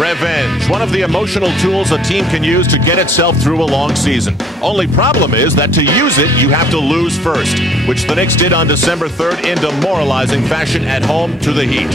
Revenge, one of the emotional tools a team can use to get itself through a long season. Only problem is that to use it, you have to lose first, which the Knicks did on December 3rd in demoralizing fashion at home to the Heat.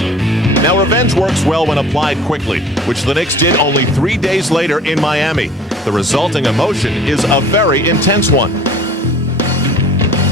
Now, revenge works well when applied quickly, which the Knicks did only 3 days later in Miami. The resulting emotion is a very intense one.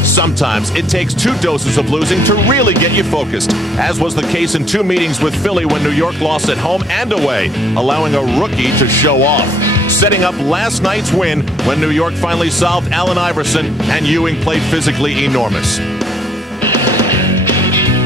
Sometimes it takes 2 doses of losing to really get you focused, as was the case in 2 meetings with Philly when New York lost at home and away, allowing a rookie to show off. Setting up last night's win when New York finally solved Allen Iverson and Ewing played physically enormous.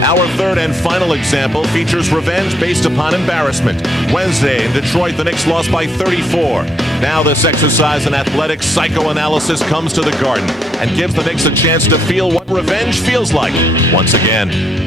Our third and final example features revenge based upon embarrassment. Wednesday in Detroit, the Knicks lost by 34. Now this exercise in athletic psychoanalysis comes to the Garden and gives the Knicks a chance to feel what revenge feels like once again.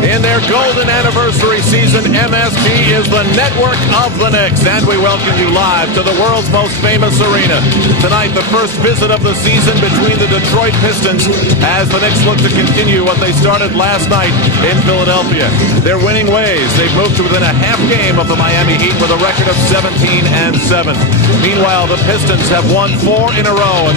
In their golden anniversary season, MSG is the network of the Knicks, and we welcome you live to the world's most famous arena. Tonight, the first visit of the season between the Detroit Pistons as the Knicks look to continue what they started last night in Philadelphia. They're winning ways. They've moved to within a half game of the Miami Heat with a record of 17-7. Meanwhile, the Pistons have won 4 in a row, and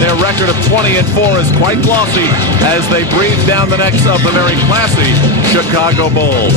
their record of 20-4 is quite glossy as they breathe down the necks of the very classy Chicago Bulls.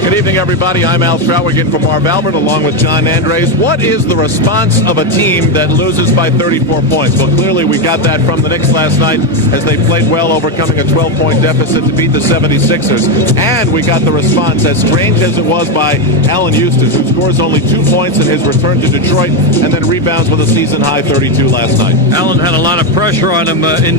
Good evening, everybody. I'm Al Trautwig from Marv Albert along with John Andres. What is the response of a team that loses by 34 points? Well, clearly we got that from the Knicks last night as they played well, overcoming a 12-point deficit to beat the 76ers. And we got the response, as strange as it was, by Allen Houston, who scores only 2 points in his return to Detroit and then rebounds with a season-high 32 last night. Allen had a lot of pressure on him in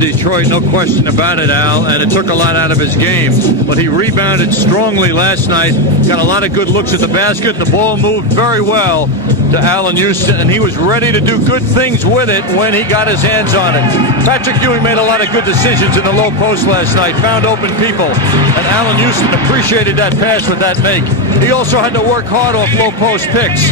Detroit, no question about it, Al, and it took a lot out of his game. But he rebounded strongly last night, got a lot of good looks at the basket. The ball moved very well to Allen Houston, and he was ready to do good things with it when he got his hands on it. Patrick Ewing made a lot of good decisions in the low post last night, found open people, and Allen Houston appreciated that pass with that make. He also had to work hard off low post picks,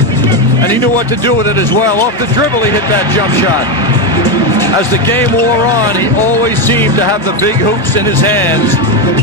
and he knew what to do with it as well. Off the dribble, he hit that jump shot. As the game wore on, he always seemed to have the big hoops in his hands.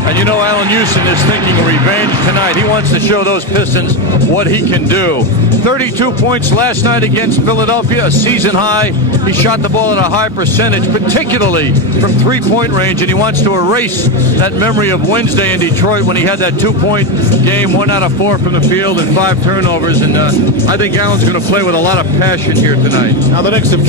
And you know Allen Houston is thinking revenge tonight. He wants to show those Pistons what he can do. 32 points last night against Philadelphia, a season high. He shot the ball at a high percentage, particularly from three-point range, and he wants to erase that memory of Wednesday in Detroit when he had that 2-point game, 1 out of 4 from the field and 5 turnovers. And I think Allen's going to play with a lot of passion here tonight. Now the Knicks have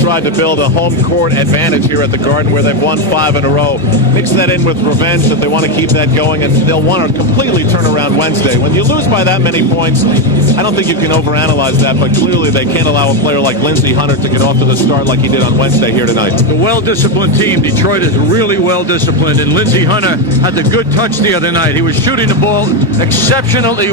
tried to build a home court advantage here at the Garden where they've won 5 in a row. Mix that in with revenge that they want to keep that going, and they'll want to completely turn around Wednesday. When you lose by that many points, I don't think you can overanalyze that, but clearly they can't allow a player like Lindsey Hunter to get off to the start like he did on Wednesday here tonight. The well-disciplined team, Detroit, is really well-disciplined, and Lindsey Hunter had the good touch the other night. He was shooting the ball exceptionally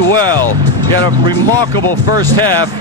well. He had a remarkable first half,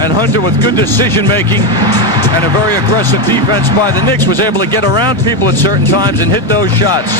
and Hunter, with good decision-making and a very aggressive defense by the Knicks, was able to get around people at certain times and hit those shots.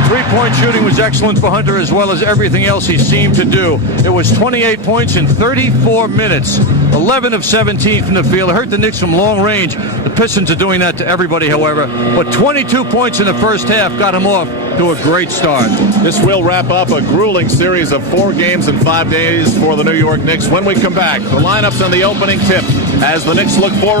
Three-point shooting was excellent for Hunter, as well as everything else he seemed to do. It was 28 points in 34 minutes, 11 of 17 from the field. It hurt the Knicks from long range. The Pistons are doing that to everybody, however. But 22 points in the first half got him off to a great start. This will wrap up a grueling series of 4 games in 5 days for the New York Knicks. When we come back, the lineups and the opening tip as the Knicks look for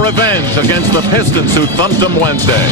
revenge against the Pistons, who thumped them Wednesday.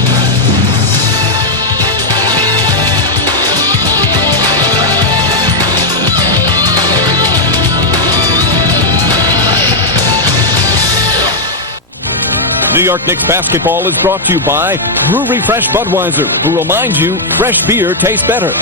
New York Knicks basketball is brought to you by Brewery Fresh Budweiser, who reminds you fresh beer tastes better.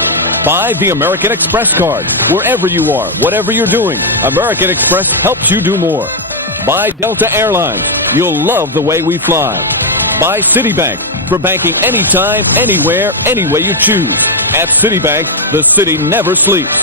By the American Express card. Wherever you are, whatever you're doing, American Express helps you do more. By Delta Airlines. You'll love the way we fly. By Citibank. For banking anytime, anywhere, any way you choose. At Citibank, the city never sleeps.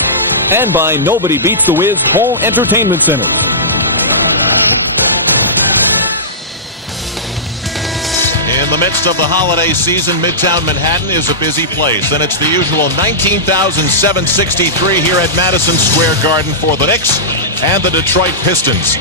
And by Nobody Beats the Wiz Home Entertainment Centers. In the midst of the holiday season, Midtown Manhattan is a busy place, and it's the usual 19,763 here at Madison Square Garden for the Knicks and the Detroit Pistons.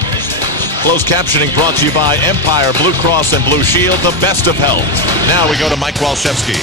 Closed captioning brought to you by Empire Blue Cross and Blue Shield, the best of health. Now we go to Mike Walshewski.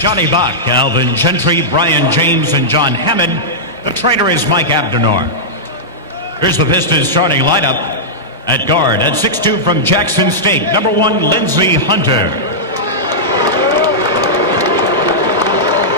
Johnny Bach, Alvin Gentry, Brian James, and John Hammond. The trainer is Mike Abdenor. Here's the Pistons starting lineup. At guard, at 6'2" from Jackson State, number 1, Lindsey Hunter.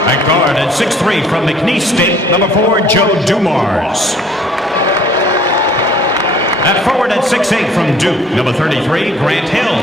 At guard, at 6'3" from McNeese State, number 4, Joe Dumars. At forward, at 6'8" from Duke, number 33, Grant Hill.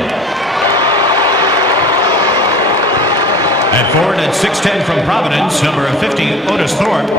At forward, at 6'10" from Providence, number 50, Otis Thorpe.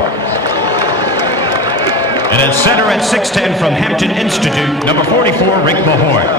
And at center at 6'10" from Hampton Institute, number 44, Rick Mahort.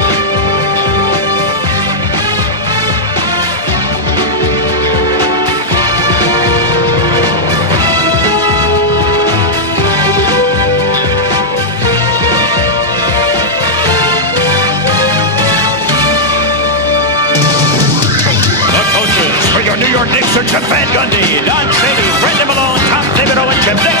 Your New York Knicks are Jeff Van Gundy, Don Shady, Brendan Malone, Tom Thibodeau, and Jim Nix.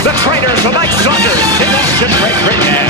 The trainers are Mike Saunders, Tim Walsh, and Greg Greenham.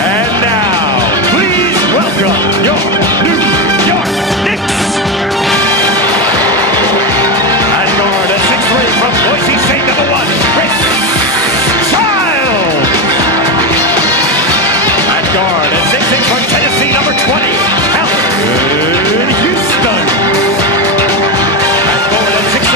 And now, please welcome your New York Knicks. At guard, at 6'3" from Boise State, number 1, Chris Child. At guard, at 6'6" from Tennessee, number 20, Allen Houston.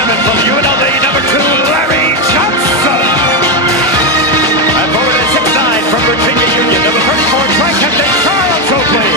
From UNLV, number 2, Larry Johnson. And forward at 6'9" from Virginia Union, number 34, Tri-Captain Charles Oakley.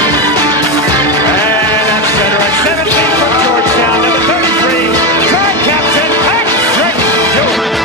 And at center at 17 from Georgetown, number 33, Tri-Captain Patrick Ewing.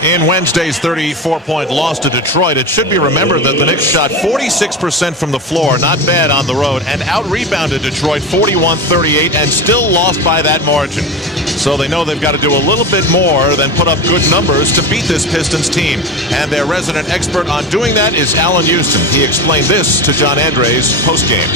In Wednesday's 34-point loss to Detroit, it should be remembered that the Knicks shot 46% from the floor, not bad on the road, and out-rebounded Detroit 41-38 and still lost by that margin. So they know they've got to do a little bit more than put up good numbers to beat this Pistons team. And their resident expert on doing that is Allen Houston. He explained this to John Andres postgame.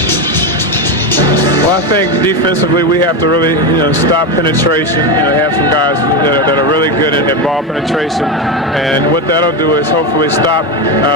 Well, I think defensively we have to really, stop penetration. Have some guys that are really good at ball penetration, and what that'll do is hopefully stop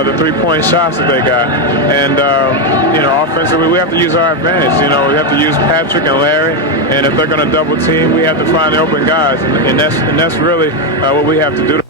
the three-point shots that they got. And offensively we have to use our advantage. We have to use Patrick and Larry, and if they're going to double team, we have to find the open guys, and that's really what we have to do.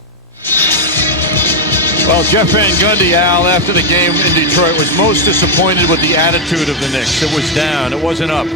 Well, Jeff Van Gundy, Al, after the game in Detroit, was most disappointed with the attitude of the Knicks. It was down. It wasn't up.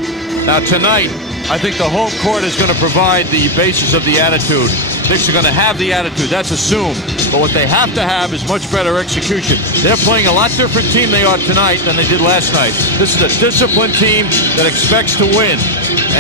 Now, tonight, I think the home court is going to provide the basis of the attitude. Knicks are going to have the attitude. That's assumed. But what they have to have is much better execution. They're playing a lot different team they are tonight than they did last night. This is a disciplined team that expects to win.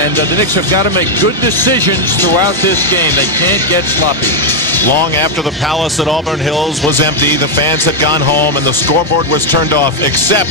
And the Knicks have got to make good decisions throughout this game. They can't get sloppy. Long after the Palace at Auburn Hills was empty, the fans had gone home, and the scoreboard was turned off, except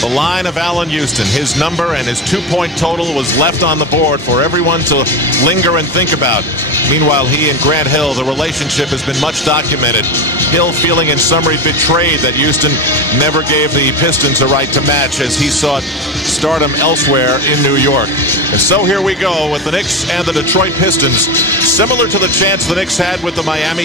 the line of Allen Houston. His number and his 2-point total was left on the board for everyone to linger and think about. Meanwhile, he and Grant Hill, the relationship has been much documented. Hill feeling in summary betrayed that Houston never gave the Pistons a right to match as he sought stardom elsewhere in New York. And so here we go with the Knicks and the Detroit Pistons, similar to the chance the Knicks had with the Miami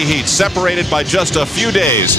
Heat, separated by just a few days,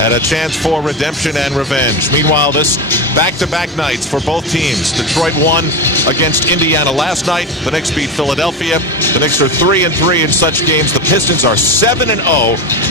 and a chance for redemption and revenge. Meanwhile, this back-to-back nights for both teams. Detroit won against Indiana last night. The Knicks beat Philadelphia. The Knicks are 3-3 in such games. The Pistons are 7-0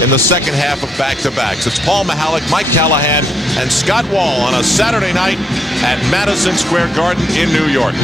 in the second half of back-to-backs. It's Paul Mihalik, Mike Callahan, and Scott Wall on a Saturday night at Madison Square Garden in New York.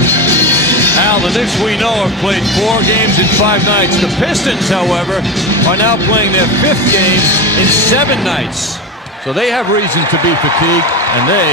Al, the Knicks we know have played 4 games in 5 nights. The Pistons, however, are now playing their 5th game in 7 nights. So they have reason to be fatigued, and they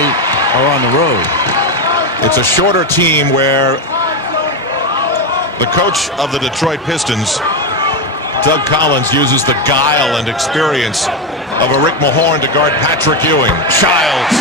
are on the road. It's a shorter team where the coach of the Detroit Pistons, Doug Collins, uses the guile and experience of a Rick Mahorn to guard Patrick Ewing. Childs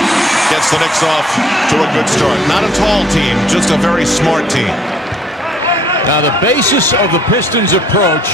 gets the Knicks off to a good start. Not a tall team, just a very smart team. Now the basis of the Pistons' approach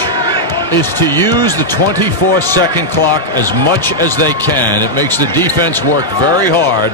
is to use the 24-second clock as much as they can. It makes the defense work very hard.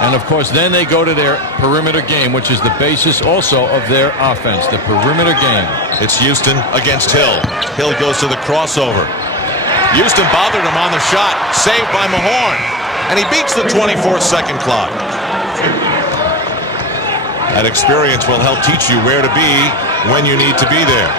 And, of course, then they go to their perimeter game, which is the basis also of their offense, the perimeter game. It's Houston against Hill. Hill goes to the crossover. Houston bothered him on the shot. Saved by Mahorn. And he beats the 24-second clock. That experience will help teach you where to be when you need to be there.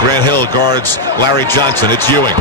Grant Hill guards Larry Johnson. It's Ewing.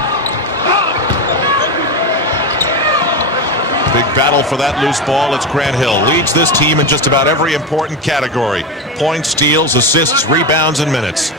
Big battle for that loose ball. It's Grant Hill. Leads this team in just about every important category. Points, steals, assists, rebounds, and minutes.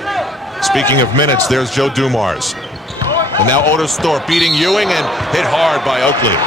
Speaking of minutes, there's Joe Dumars. And now Otis Thorpe beating Ewing and hit hard by Oakley.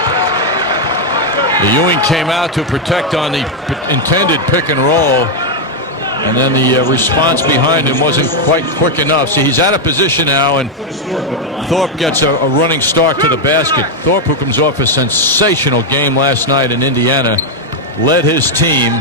The Ewing came out to protect on the intended pick and roll. And then the response behind him wasn't quite quick enough. See, he's out of position now, and Thorpe gets a running start to the basket. Thorpe, who comes off a sensational game last night in Indiana, led his team,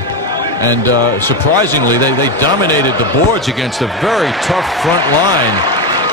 and surprisingly, they dominated the boards against a very tough front line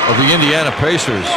of the Indiana Pacers.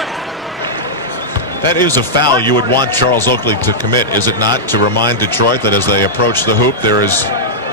That is a foul you would want Charles Oakley to commit, is it not? To remind Detroit that as they approach the hoop, there is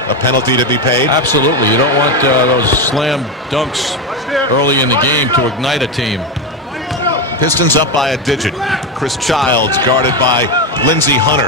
a penalty to be paid? Absolutely. You don't want those slam dunks early in the game to ignite a team. Pistons up by a digit. Chris Childs guarded by Lindsey Hunter.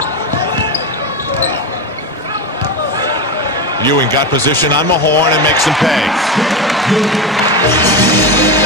Ewing got position on Mahorn and makes him pay.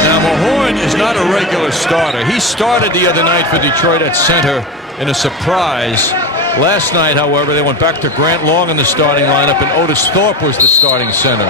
Now Mahorn is not a regular starter. He started the other night for Detroit at center in a surprise. Last night, however, they went back to Grant Long in the starting lineup, and Otis Thorpe was the starting center.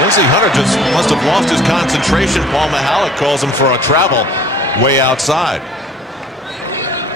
Lindsey Hunter just must have lost his concentration. Paul Mihalik calls him for a travel way outside.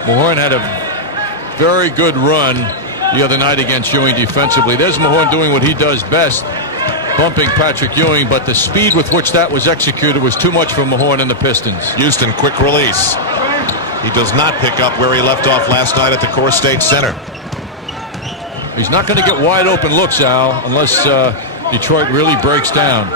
Mahorn had a very good run the other night against Ewing defensively. There's Mahorn doing what he does best, bumping Patrick Ewing, but the speed with which that was executed was too much for Mahorn and the Pistons. Houston, quick release. He does not pick up where he left off last night at the Core State Center. He's not going to get wide open looks, Al, unless Detroit really breaks down.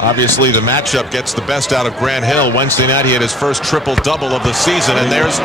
Obviously, the matchup gets the best out of Grant Hill. Wednesday night, he had his first triple-double of the season. And there's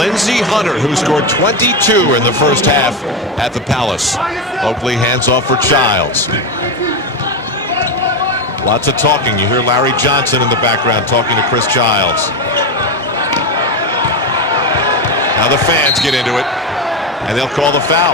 Lindsey Hunter, who scored 22 in the first half at the Palace. Oakley hands off for Childs. Lots of talking. You hear Larry Johnson in the background talking to Chris Childs. Now the fans get into it, and they'll call the foul.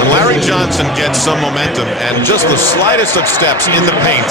When Larry Johnson gets some momentum and just the slightest of steps in the paint,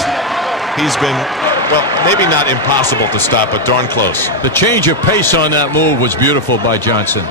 he's been, well, maybe not impossible to stop, but darn close. The change of pace on that move was beautiful by Johnson.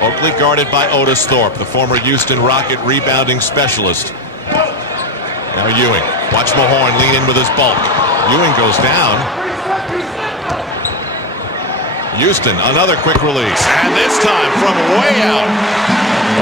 Oakley guarded by Otis Thorpe, the former Houston Rocket rebounding specialist. Now Ewing. Watch Mahorn lean in with his bulk. Ewing goes down. Houston, another quick release. And this time from way out.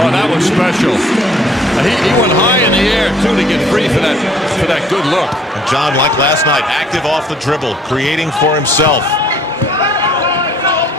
Oh, that was special. He went high in the air, too, to get free for that good look. And John, like last night, active off the dribble, creating for himself.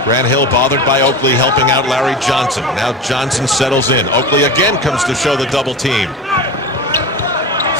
Grant Hill bothered by Oakley, helping out Larry Johnson. Now Johnson settles in. Oakley again comes to show the double team.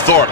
Thorpe.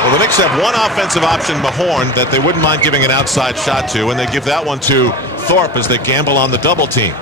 Well, the Knicks have one offensive option, Mahorn, that they wouldn't mind giving an outside shot to, and they give that one to Thorpe as they gamble on the double team.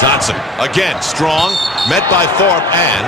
Johnson, again, strong, met by Thorpe, and...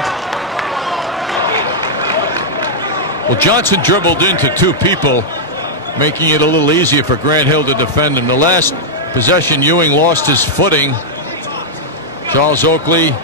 Well, Johnson dribbled into two people, making it a little easier for Grant Hill to defend him. The last possession, Ewing lost his footing. Charles Oakley,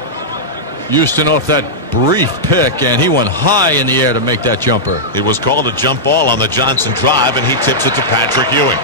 Houston off that brief pick, and he went high in the air to make that jumper. It was called a jump ball on the Johnson drive, and he tips it to Patrick Ewing.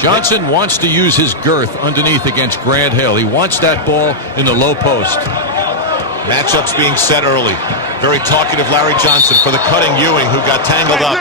Johnson wants to use his girth underneath against Grant Hill. He wants that ball in the low post. Matchups being set early. Very talkative Larry Johnson for the cutting Ewing, who got tangled up.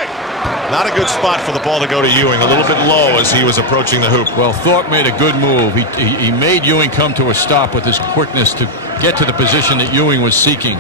Not a good spot for the ball to go to Ewing. A little bit low as he was approaching the hoop. Well, Thorpe made a good move. He made Ewing come to a stop with his quickness to get to the position that Ewing was seeking.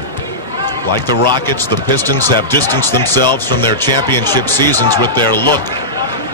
Like the Rockets, the Pistons have distanced themselves from their championship seasons with their look.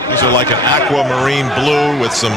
These are like an aquamarine blue with some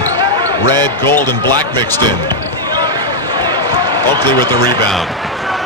red, gold, and black mixed in. Oakley with the rebound.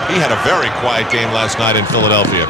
He had a very quiet game last night in Philadelphia.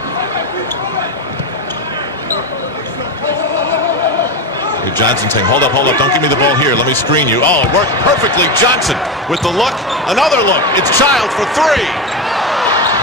Johnson saying, hold up, don't give me the ball here, let me screen you. Oh, it worked perfectly. Johnson with the look, another look. It's Childs for three.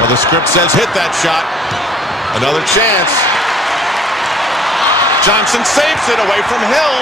Well, the script says hit that shot. Another chance. Johnson saves it away from Hill.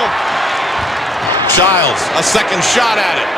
Childs, a second shot at it.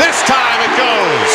This time it goes.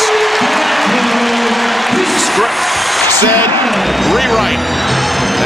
Script said rewrite.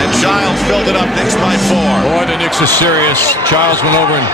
And Childs filled it up. Knicks by 4. Boy, the Knicks are serious. Childs went over and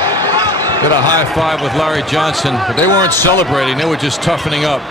did a high five with Larry Johnson, but they weren't celebrating. They were just toughening up.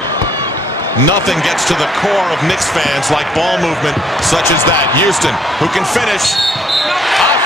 Nothing gets to the core of Knicks fans like ball movement such as that. Houston, who can finish.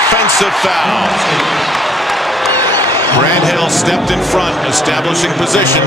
Offensive foul. Grant Hill stepped in front, establishing position.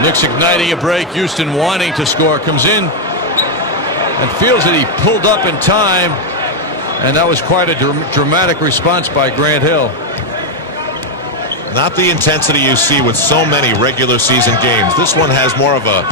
Knicks igniting a break. Houston wanting to score. Comes in and feels that he pulled up in time. And that was quite a dramatic response by Grant Hill. Not the intensity you see with so many regular season games. This one has more of a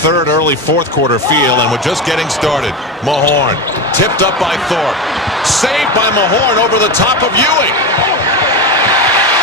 third, early fourth quarter feel, and we're just getting started. Mahorn tipped up by Thorpe. Saved by Mahorn over the top of Ewing.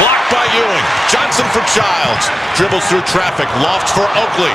Blocked by Ewing. Johnson for Childs. Dribbles through traffic. Lofts for Oakley.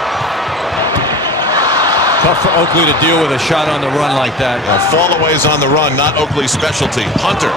Tough for Oakley to deal with a shot on the run like that. Fallaways on the run, not Oakley's specialty. Hunter.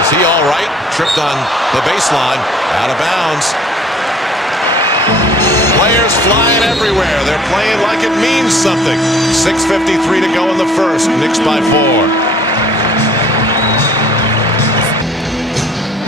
Is he all right? Tripped on the baseline. Out of bounds. Players flying everywhere. They're playing like it means something. 6:53 to go in the first. Knicks by 4.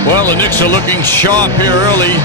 Well, the Knicks are looking sharp here early.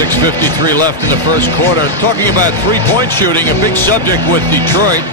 6:53 left in the first quarter. Talking about three-point shooting, a big subject with Detroit.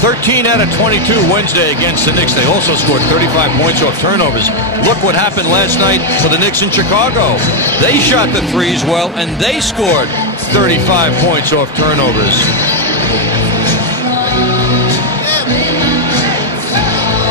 13 out of 22 Wednesday against the Knicks. They also scored 35 points off turnovers. Look what happened last night for the Knicks in Chicago. They shot the threes well, and they scored 35 points off turnovers.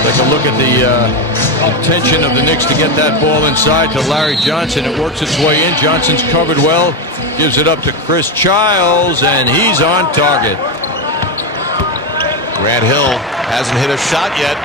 Take a look at the intention of the Knicks to get that ball inside to Larry Johnson. It works its way in. Johnson's covered well. Gives it up to Chris Childs, and he's on target. Grant Hill hasn't hit a shot yet.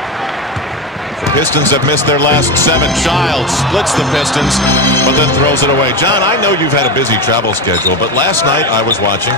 The Pistons have missed their last 7. Childs splits the Pistons, but then throws it away. John, I know you've had a busy travel schedule, but last night I was watching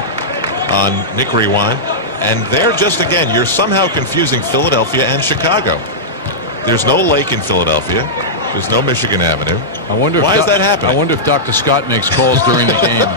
on Nick Rewind, and they're just, again, you're somehow confusing Philadelphia and Chicago. There's no lake in Philadelphia. There's no Michigan Avenue. I wonder why is that happening? I wonder if Dr. Scott makes calls during the game.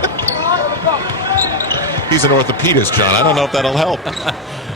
He's an orthopedist, John. I don't know if that'll help.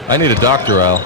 I need a doctor, Al.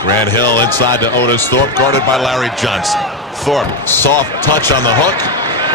Grant Hill inside to Otis Thorpe, guarded by Larry Johnson. Thorpe, soft touch on the hook,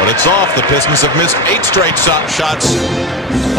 but it's off. The Pistons have missed 8 straight shots.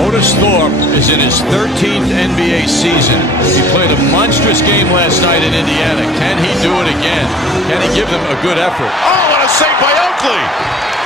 Otis Thorpe is in his 13th NBA season. He played a monstrous game last night in Indiana. Can he do it again? Can he give them a good effort? Oh, what a save by Oakley!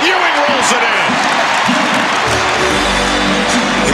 Ewing rolls it in.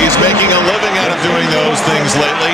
He's making a living out of doing those things lately.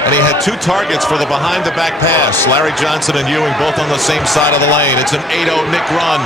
And he had 2 targets for the behind-the-back pass. Larry Johnson and Ewing both on the same side of the lane. It's an 8-0 Knick run.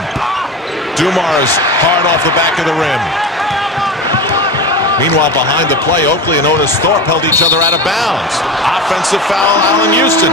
Dumars hard off the back of the rim. Meanwhile, behind the play, Oakley and Otis Thorpe held each other out of bounds. Offensive foul, Allen Houston.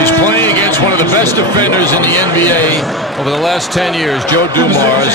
He's playing against one of the best defenders in the NBA over the last 10 years, Joe Dumars.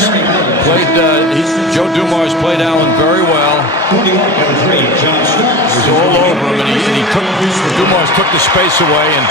Joe Dumars played Allen very well. He was all over him, and Dumars took the space away, and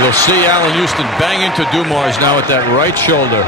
you'll see Allen Houston bang into Dumars now at that right shoulder.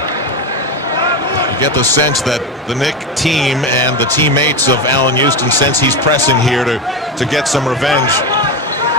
You get the sense that the Knick team and the teammates of Allen Houston sense he's pressing here to get some revenge.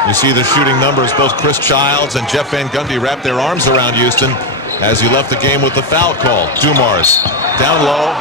You see the shooting numbers. Both Chris Childs and Jeff Van Gundy wrapped their arms around Houston as he left the game with the foul call. Dumars down low,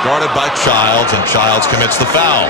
guarded by Childs, and Childs commits the foul.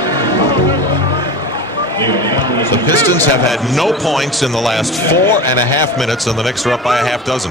The Pistons have had no points in the last 4.5 minutes, and the Knicks are up by a half dozen.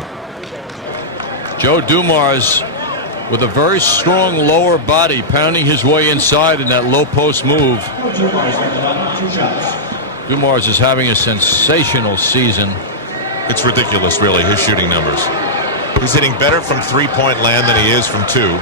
Joe Dumars with a very strong lower body, pounding his way inside in that low post move. Dumars is having a sensational season. It's ridiculous, really, his shooting numbers. He's hitting better from three-point land than he is from two.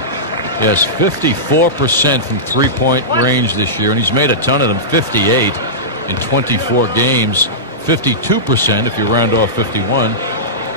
Yes, 54% from three-point range this year, and he's made a ton of them, 58 in 24 games, 52% if you round off 51,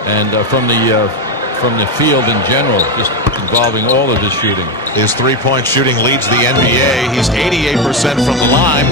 and from the field in general, just involving all of his shooting. His three-point shooting leads the NBA. He's 88% from the line,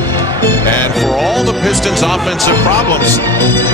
and for all the Pistons' offensive problems,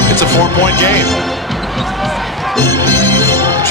it's a 4-point game.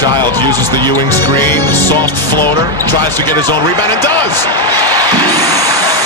Childs uses the Ewing screen, soft floater, tries to get his own rebound and does.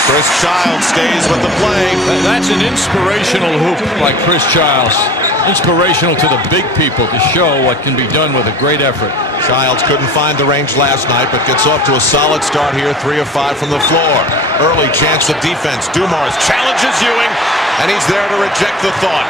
Chris Childs stays with the play. That's an inspirational hoop by Chris Childs. Inspirational to the big people to show what can be done with a great effort. Childs couldn't find the range last night, but gets off to a solid start here, 3 of 5 from the floor. Early chance of defense. Dumars challenges Ewing, and he's there to reject the thought.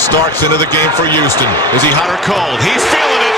Starks into the game for Houston. Is he hot or cold? He's feeling it.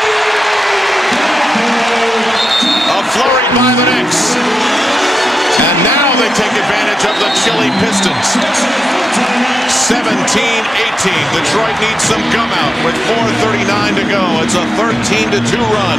A flurry by the Knicks. And now they take advantage of the chilly Pistons. 17-18. Detroit needs some gum out with 4:39 to go. It's a 13-2 run.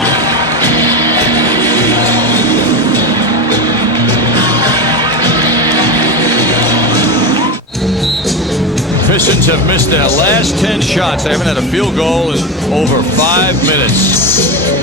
Pistons have missed their last 10 shots. They haven't had a field goal in over 5 minutes.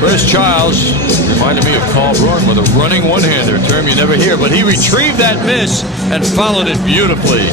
Chris Childs reminded me of Carl Braun with a running one-hander, a term you never hear, but he retrieved that miss and followed it beautifully.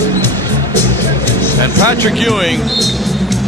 And Patrick Ewing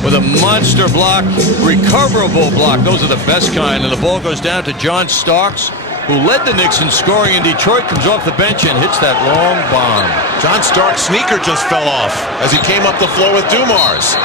with a monster block, recoverable block. Those are the best kind, and the ball goes down to John Starks, who led the Knicks in scoring in Detroit, comes off the bench and hits that long bomb. John Stark's sneaker just fell off as he came up the floor with Dumars.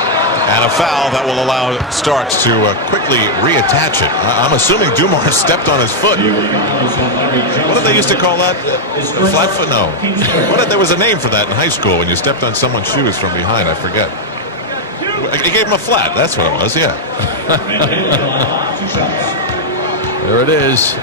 And a foul that will allow Starks to quickly reattach it. I'm assuming Dumars stepped on his foot. What did they used to call that? A flat foot? No. There was a name for that in high school when you stepped on someone's shoes from behind. I forget. He gave him a flat. That's what it was, yeah. There it is.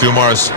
Dumars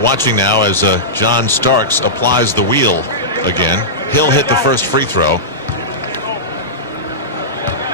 watching now as John Starks applies the wheel again. Hill hit the first free throw.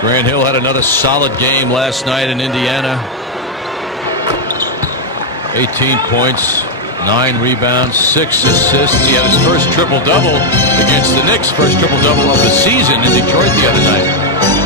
Grant Hill had another solid game last night in Indiana. 18 points, 9 rebounds, 6 assists. He had his first triple-double against the Knicks, first triple-double of the season in Detroit the other night.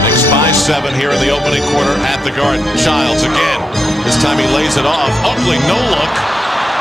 Knicks by 7 here in the opening quarter at the Garden. Childs again. This time he lays it off. Oakley, no look.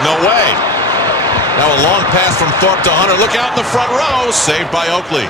No way. Now a long pass from Thorpe to Hunter. Look out in the front row. Saved by Oakley.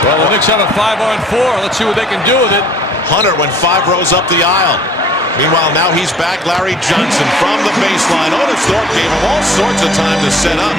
Well, the Knicks have a 5-on-4. Let's see what they can do with it. Hunter went 5 rows up the aisle. Meanwhile, now he's back. Larry Johnson from the baseline. Otis Thorpe gave him all sorts of time to set up.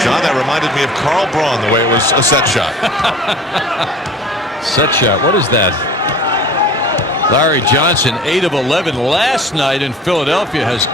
John, that reminded me of Carl Braun, the way it was a set shot. Set shot. What is that? Larry Johnson, 8 of 11 last night in Philadelphia, has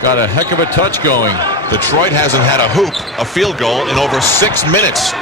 got a heck of a touch going. Detroit hasn't had a hoop, a field goal, in over 6 minutes.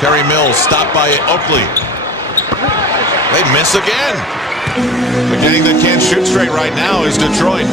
Terry Mills stopped by Oakley. They miss again. The gang that can't shoot straight right now is Detroit.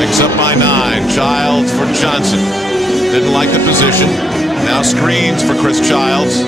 Knicks up by 9. Childs for Johnson. Didn't like the position. Now screens for Chris Childs.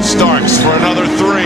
Starks for another 3.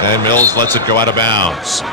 And Mills lets it go out of bounds.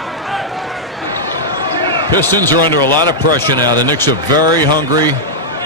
Pistons are under a lot of pressure now. The Knicks are very hungry,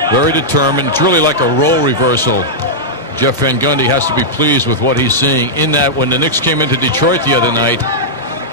very determined. It's really like a role reversal. Jeff Van Gundy has to be pleased with what he's seeing in that when the Knicks came into Detroit the other night,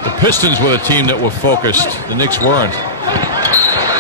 the Pistons were the team that were focused. The Knicks weren't.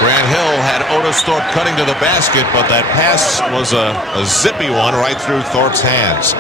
Grant Hill had Otis Thorpe cutting to the basket, but that pass was a zippy one right through Thorpe's hands.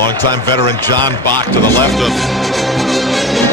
Longtime veteran John Bach to the left of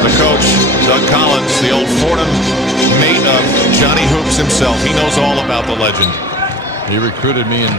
the coach, Doug Collins, the old Fordham mate of Johnny Hoops himself. He knows all about the legend. He recruited me in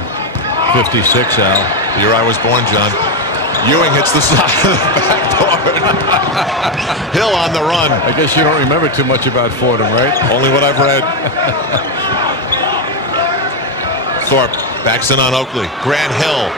'56, Al. The year I was born, John. Ewing hits the side of the backboard. Hill on the run. I guess you don't remember too much about Fordham, right? Only what I've read. Thorpe backs in on Oakley. Grant Hill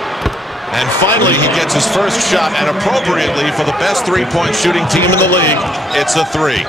And finally, he gets his first shot, and appropriately for the best three-point shooting team in the league, it's a three.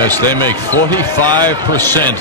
Yes, they make 45%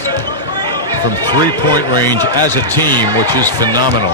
from three-point range as a team, which is phenomenal.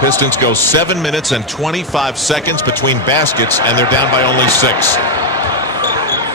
Pistons go 7 minutes and 25 seconds between baskets, and they're down by only 6.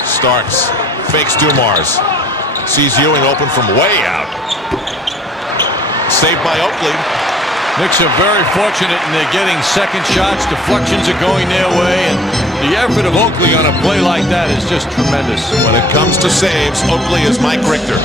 Starks fakes Dumars. Sees Ewing open from way out. Saved by Oakley. Knicks are very fortunate, and they're getting second shots. Deflections are going their way, and the effort of Oakley on a play like that is just tremendous. When it comes to saves, Oakley is Mike Richter.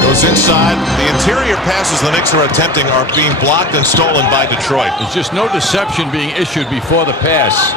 Goes inside. The interior passes the Knicks are attempting are being blocked and stolen by Detroit. There's just no deception being issued before the pass.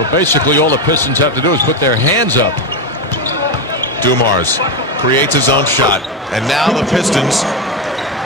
So basically all the Pistons have to do is put their hands up. Dumars creates his own shot, and now the Pistons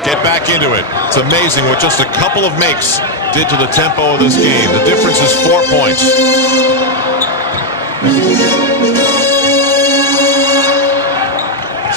get back into it. It's amazing what just a couple of makes did to the tempo of this game. The difference is 4 points.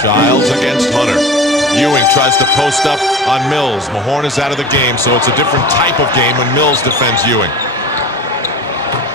Childs against Hunter. Ewing tries to post up on Mills. Mahorn is out of the game, so it's a different type of game when Mills defends Ewing.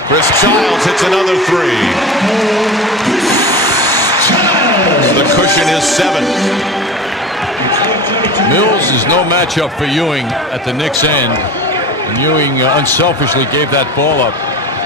Chris Childs hits another three. The cushion is 7. Mills is no matchup for Ewing at the Knicks end, and Ewing unselfishly gave that ball up.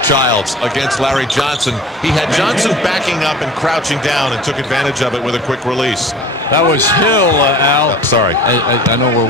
Childs against Larry Johnson. He had Johnson backing up and crouching down and took advantage of it with a quick release. That was Hill, Al. Sorry. I know we're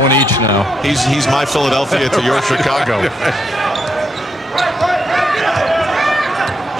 one each now. He's my Philadelphia to your Chicago.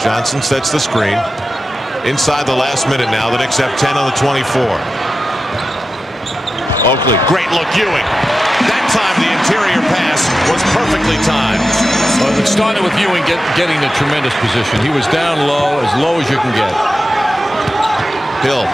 Johnson sets the screen. Inside the last minute now, the Knicks have 10 on the 24. Oakley, great look, Ewing. That time the interior pass was perfectly timed. It started with Ewing getting the tremendous position. He was down low as you can get. Hill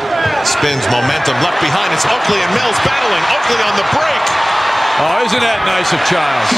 spins, momentum left behind. It's Oakley and Mills battling. Oakley on the break. Oh, isn't that nice of Childs?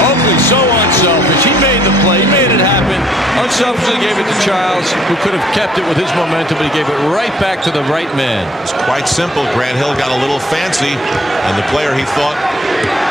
Oakley so unselfish. He made the play. He made it happen. Unselfishly gave it to Childs, who could have kept it with his momentum, but he gave it right back to the right man. It's quite simple. Grant Hill got a little fancy, and the player he thought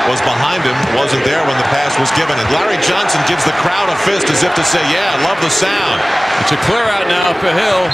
was behind him wasn't there when the pass was given. And Larry Johnson gives the crowd a fist as if to say, yeah, I love the sound. It's a clear out now for Hill.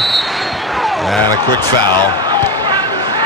And a quick foul.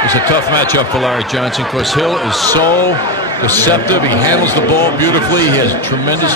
It's a tough matchup for Larry Johnson because Hill is so deceptive. He handles the ball beautifully. He has tremendous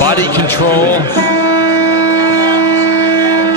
body control.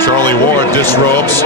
Charlie Ward disrobes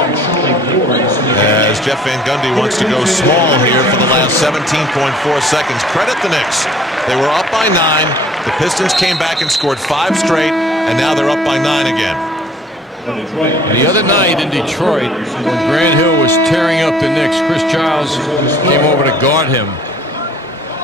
as Jeff Van Gundy wants to go small here for the last 17.4 seconds. Credit the Knicks. They were up by 9. The Pistons came back and scored 5 straight, and now they're up by 9 again. The other night in Detroit, when Grant Hill was tearing up the Knicks, Chris Childs came over to guard him.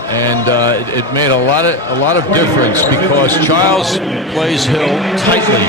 And it made a lot of difference because Childs plays Hill tightly.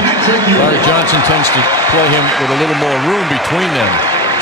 Larry Johnson tends to play him with a little more room between them.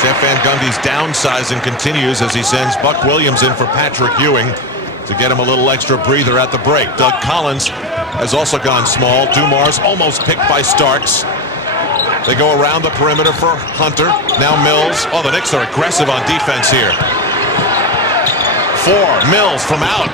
Jeff Van Gundy's downsizing continues as he sends Buck Williams in for Patrick Ewing to get him a little extra breather at the break. Doug Collins has also gone small. Dumars almost picked by Starks. They go around the perimeter for Hunter. Now Mills. Oh, the Knicks are aggressive on defense here. 4, Mills from out.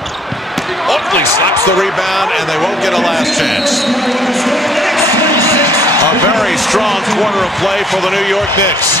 Oakley slaps the rebound, and they won't get a last chance. A very strong quarter of play for the New York Knicks.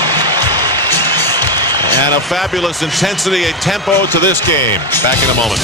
And a fabulous intensity and tempo to this game. Back in a moment.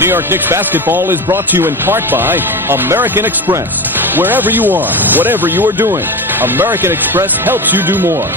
New York Knicks basketball is brought to you in part by American Express. Wherever you are, whatever you are doing, American Express helps you do more.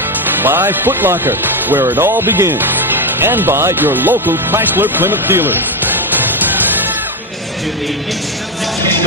By Foot Locker, where it all begins. And by your local Chrysler Plymouth dealer.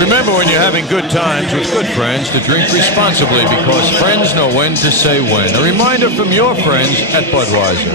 Remember, when you're having good times with good friends, to drink responsibly because friends know when to say when. A reminder from your friends at Budweiser.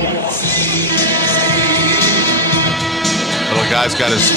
Little guy's got his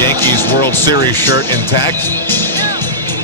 Yankees World Series shirt intact.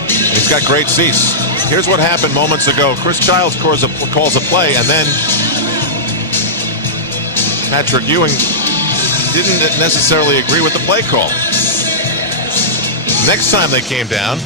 He's got great seats. Here's what happened moments ago. Chris Childs calls a play, and then Patrick Ewing didn't necessarily agree with the play call. Next time they came down,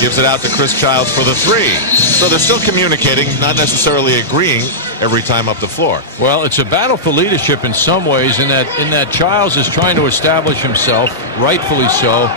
Gives it out to Chris Childs for the three. So they're still communicating, not necessarily agreeing every time up the floor. Well, it's a battle for leadership in some ways, in that Childs is trying to establish himself, rightfully so,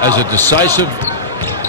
as a decisive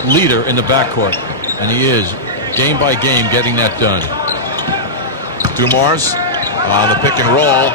leader in the backcourt. And he is, game by game, getting that done. Dumars on the pick and roll.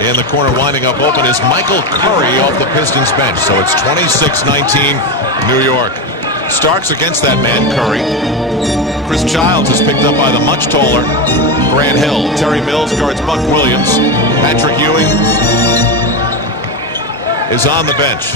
In the corner, winding up open, is Michael Curry off the Pistons bench. So it's 26-19 New York. Starks against that man, Curry. Chris Childs is picked up by the much taller Grant Hill. Terry Mills guards Buck Williams. Patrick Ewing is on the bench.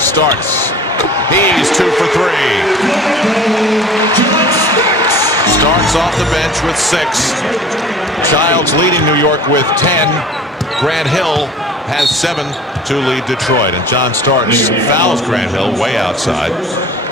Starks. He's 2 for 3. Starks off the bench with 6. Childs leading New York with 10. Grant Hill has 7 to lead Detroit. And John Starks fouls Grant Hill way outside.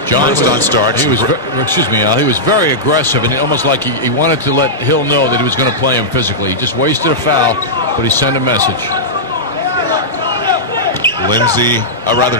First on Starks. He was, excuse me, Al, he was very aggressive, and almost like he wanted to let Hill know that he was going to play him physically. He just wasted a foul, but he sent a message.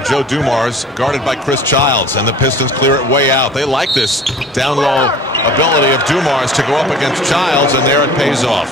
Joe Dumars guarded by Chris Childs, and the Pistons clear it way out. They like this down low ability of Dumars to go up against Childs, and there it pays off.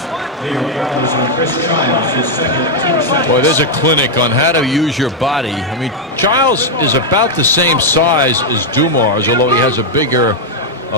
Boy, there's a clinic on how to use your body. I mean, Childs is about the same size as Dumars, although he has a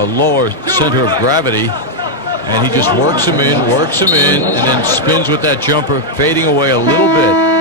lower center of gravity. And he just works him in, and then spins with that jumper, fading away a little bit.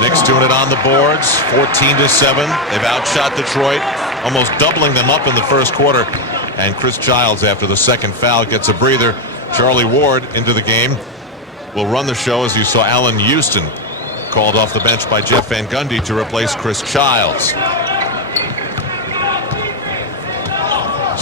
Knicks doing it on the boards, 14-7. They've outshot Detroit, almost doubling them up in the first quarter. And Chris Childs, after the second foul, gets a breather. Charlie Ward into the game. Will run the show, as you saw Allen Houston called off the bench by Jeff Van Gundy to replace Chris Childs.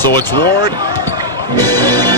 So it's Ward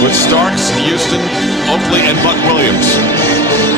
with Starks, Houston, Oakley, and Buck Williams.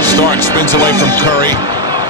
Starks spins away from Curry.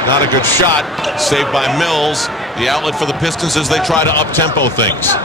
Not a good shot. Saved by Mills. The outlet for the Pistons as they try to up-tempo things.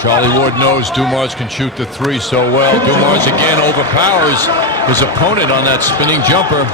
Charlie Ward knows Dumars can shoot the three so well. Dumars again overpowers his opponent on that spinning jumper.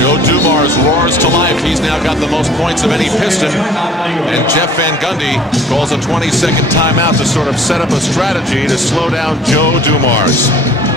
Joe Dumars roars to life. He's now got the most points of any Piston. And Jeff Van Gundy calls a 20-second timeout to sort of set up a strategy to slow down Joe Dumars.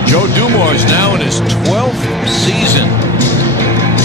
Joe Dumars now in his 12th season.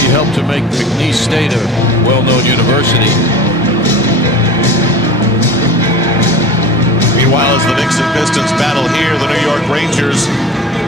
He helped to make McNeese State a well-known university. Meanwhile, as the Knicks and Pistons battle here, the New York Rangers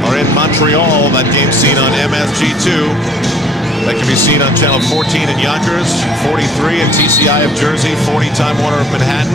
are in Montreal. That game seen on MSG2. That can be seen on Channel 14 in Yonkers, 43 in TCI of Jersey, 40 Time Warner of Manhattan,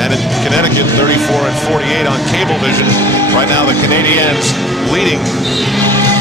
and in Connecticut, 34 and 48 on Cablevision. Right now, the Canadiens leading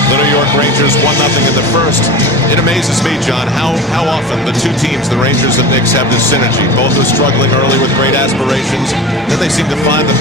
the New York Rangers 1-0 in the first. It amazes me, John, how often the two teams, the Rangers and Knicks, have this synergy. Both are struggling early with great aspirations. Then they seem to find the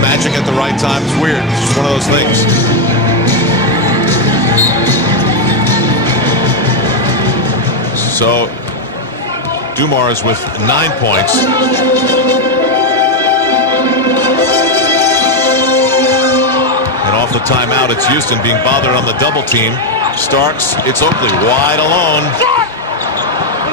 magic at the right time. It's weird. It's just one of those things. So, Dumars with 9 points. And off the timeout, it's Houston being bothered on the double team. Starks, it's Oakley wide alone.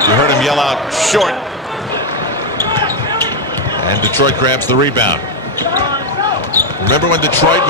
You heard him yell out, short. And Detroit grabs the rebound. Remember when Detroit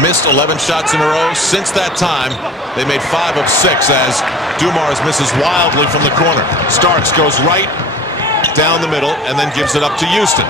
missed 11 shots in a row? Since that time, they made 5 of 6 as Dumars misses wildly from the corner. Starks goes right down the middle and then gives it up to Houston.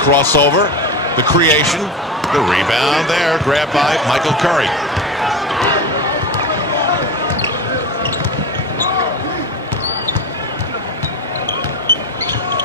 Crossover, the creation, the rebound there, grabbed by Michael Curry.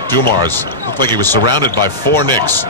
Dumars looked like he was surrounded by 4 Knicks.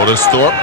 Otis Thorpe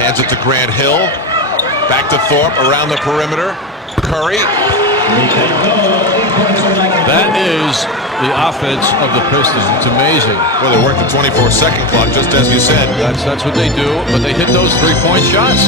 hands it to Grant Hill. Back to Thorpe around the perimeter. Curry. That is the offense of the Pistons. It's amazing. Well, they worked the 24-second clock, just as you said. That's what they do, but they hit those three-point shots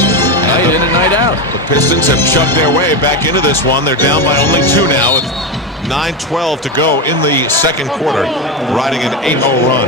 night in and night out. The Pistons have chugged their way back into this one. They're down by only 2 now with 9:12 to go in the second quarter, riding an 8-0 run.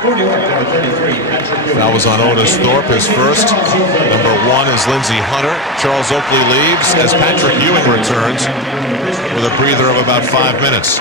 That was on Otis Thorpe, his first. Number 1 is Lindsey Hunter. Charles Oakley leaves as Patrick Ewing returns with a breather of about 5 minutes.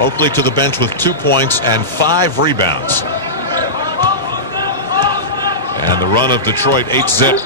Oakley to the bench with 2 points and 5 rebounds. And the run of Detroit 8-zip.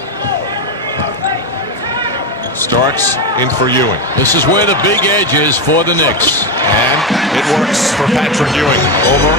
Starks in for Ewing. This is where the big edge is for the Knicks. And it works for Patrick Ewing over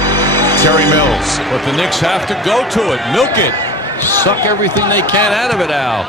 Terry Mills. But the Knicks have to go to it, milk it, suck everything they can out of it, Al.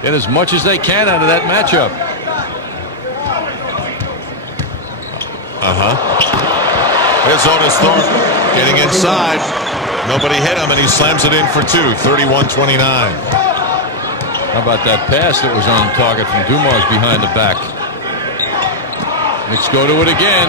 Get as much as they can out of that matchup. Here's Otis Thorpe getting inside. Nobody hit him, and he slams it in for 2, 31-29. How about that pass that was on target from Dumars behind the back? Knicks go to it again.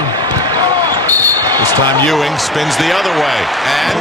This time Ewing spins the other way, and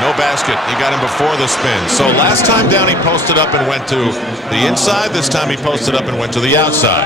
no basket. He got him before the spin. So last time down he posted up and went to the inside. This time he posted up and went to the outside.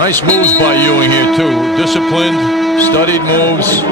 Nice moves by Ewing here too. Disciplined, studied moves.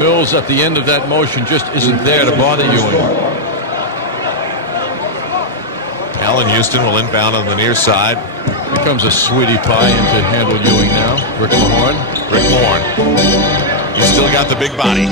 Mills at the end of that motion just isn't there to bother Ewing. Allen Houston will inbound on the near side. Here comes a sweetie pie in to handle Ewing now. Rick Mahorn. He's still got the big body.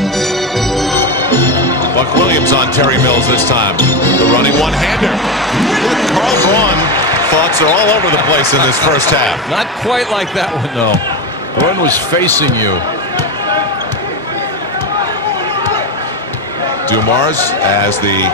Buck Williams on Terry Mills this time. The running one-hander. Carl Braun thoughts are all over the place in this first half. Not quite like that one though. Braun was facing you. Dumars as the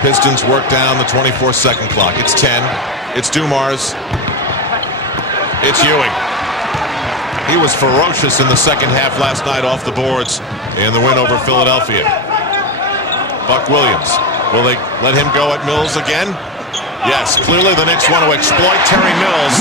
Pistons work down the 24-second clock. It's 10. It's Dumars. It's Ewing. He was ferocious in the second half last night off the boards in the win over Philadelphia. Buck Williams. Will they let him go at Mills again? Yes, clearly the Knicks want to exploit Terry Mills,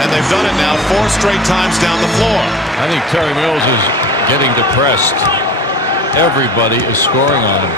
and they've done it now 4 straight times down the floor. I think Terry Mills is getting depressed. Everybody is scoring on him.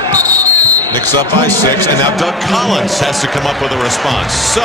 Knicks up by 6, and now Doug Collins has to come up with a response. So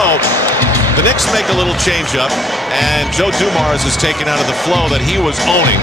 the Knicks make a little change up, and Joe Dumars is taken out of the flow that he was owning.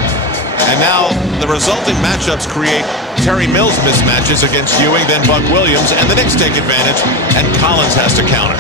And now the resulting matchups create Terry Mills mismatches against Ewing, then Buck Williams, and the Knicks take advantage, and Collins has to counter.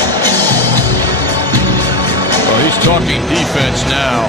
Well, he's talking defense now.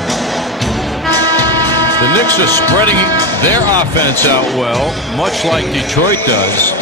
The Knicks are spreading their offense out well, much like Detroit does,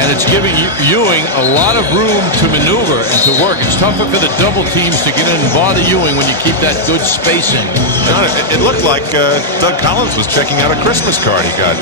and it's giving Ewing a lot of room to maneuver and to work. It's tougher for the double teams to get in and bother Ewing when you keep that good spacing. John, it looked like Doug Collins was checking out a Christmas card he got.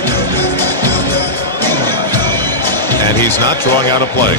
And he's not drawing out a play.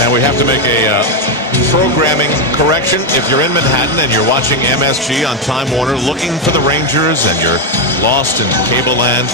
And we have to make a programming correction. If you're in Manhattan and you're watching MSG on Time Warner looking for the Rangers and you're lost in cable land,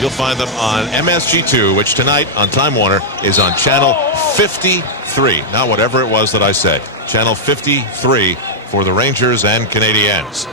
you'll find them on MSG2, which tonight on Time Warner is on channel 53. Not whatever it was that I said. Channel 53 for the Rangers and Canadiens.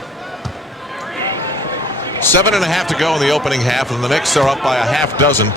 7.5 to go in the opening half, and the Knicks are up by a half dozen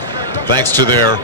thanks to their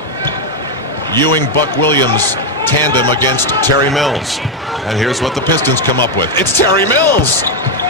Ewing Buck Williams tandem against Terry Mills. And here's what the Pistons come up with. It's Terry Mills.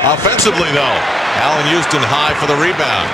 Offensively, though, Allen Houston high for the rebound.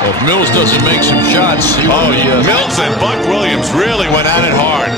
Well, if Mills doesn't make some shots, Mills and Buck Williams really went at it hard.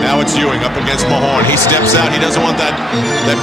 Now it's Ewing up against Mahorn. He steps out. He doesn't want that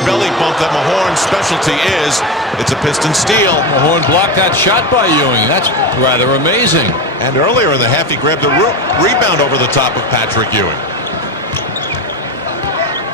belly bump that Mahorn's specialty is. It's a Piston steal. Mahorn blocked that shot by Ewing. That's rather amazing. And earlier in the half, he grabbed a rebound over the top of Patrick Ewing.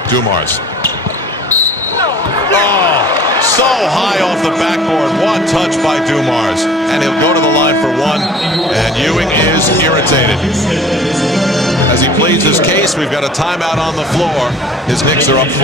Dumars. Oh, so high off the backboard. One touch by Dumars. And he'll go to the line for one. And Ewing is irritated. As he pleads his case, we've got a timeout on the floor. His Knicks are up 4.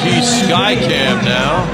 He's sky cam now.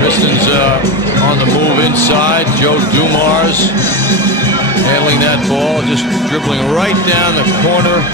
Pistons on the move inside. Joe Dumars handling that ball, just dribbling right down the corner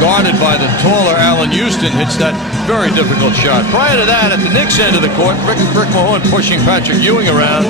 guarded by the taller Allen Houston, hits that very difficult shot. Prior to that, at the Knicks end of the court, Rick Mahorn pushing Patrick Ewing around.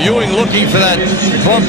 Ewing looking for that bump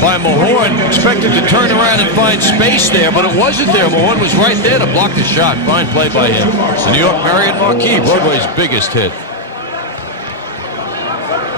by Mahorn, expected to turn around and find space there, but it wasn't there. Mahorn was right there to block the shot. Fine play by him. The New York Marriott Marquis, Broadway's biggest hit.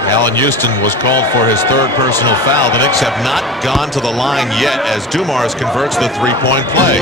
Allen Houston was called for his third personal foul. The Knicks have not gone to the line yet as Dumars converts the three-point play.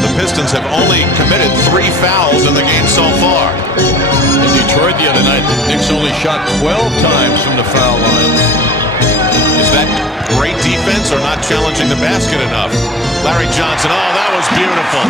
The Pistons have only committed 3 fouls in the game so far. In Detroit the other night, the Knicks only shot 12 times from the foul line. Is that great defense or not challenging the basket enough? Larry Johnson, oh, that was beautiful.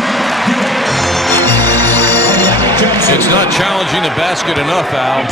It's not challenging the basket enough, Al.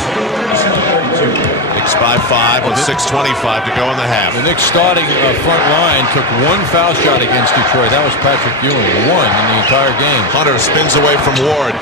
Knicks by 5 with 6:25 to go in the half. The Knicks starting front line took 1 foul shot against Detroit. That was Patrick Ewing, 1 in the entire game. Hunter spins away from Ward.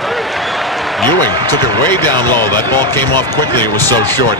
Ewing took it way down low. That ball came off quickly. It was so short.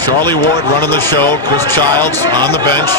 Charlie Ward running the show. Chris Childs on the bench.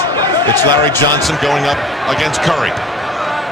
It's Larry Johnson going up against Curry.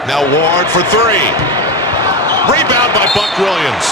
Now Ward for 3. Rebound by Buck Williams.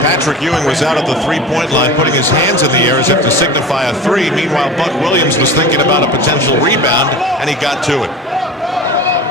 Patrick Ewing was out at the three-point line, putting his hands in the air as if to signify a 3. Meanwhile, Buck Williams was thinking about a potential rebound, and he got to it.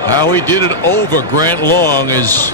How he did it over Grant Long is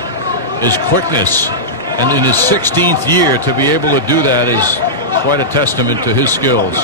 quickness. And in his 16th year, to be able to do that is quite a testament to his skills.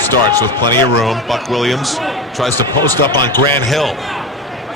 Starks with plenty of room. Buck Williams tries to post up on Grant Hill.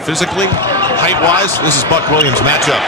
Physically, height-wise, this is Buck Williams' matchup.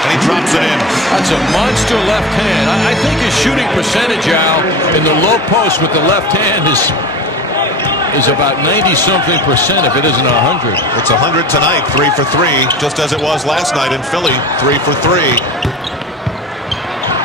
And he drops it in. That's a monster left hand. I think his shooting percentage, Al, in the low post with the left hand is about 90-something% if it isn't 100. It's 100 tonight, 3 for 3, just as it was last night in Philly, 3 for 3.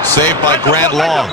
Saved by Grant Long.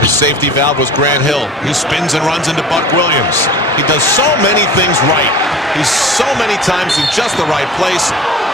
His safety valve was Grant Hill. He spins and runs into Buck Williams. He does so many things right. He's so many times in just the right place.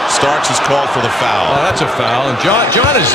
Starks is called for the foul. Oh, that's a foul. And John is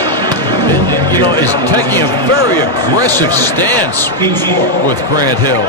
taking a very aggressive stance with Grant Hill.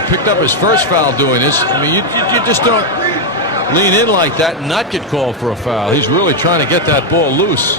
He picked up his first foul doing this. I mean, you just don't lean in like that and not get called for a foul. He's really trying to get that ball loose.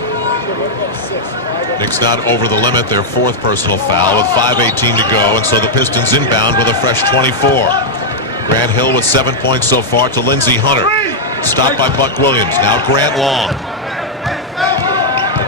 Knicks not over the limit, their 4th personal foul with 5:18 to go, and so the Pistons inbound with a fresh 24. Grant Hill with 7 points so far to Lindsey Hunter. Stopped by Buck Williams. Now Grant Long.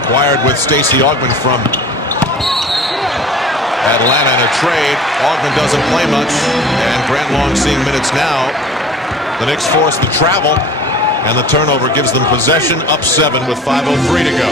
Acquired with Stacey Augmon from Atlanta in a trade. Augmon doesn't play much, and Grant Long seeing minutes now. The Knicks force the travel, and the turnover gives them possession, up 7 with 5:03 to go.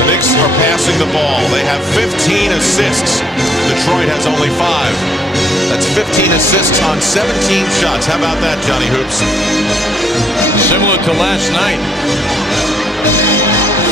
The Knicks are passing the ball. They have 15 assists. Detroit has only 5. That's 15 assists on 17 shots. How about that, Johnny Hoops? Similar to last night.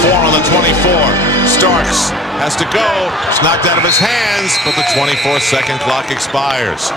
4 on the 24. Starks has to go. It's knocked out of his hands, but the 24-second clock expires.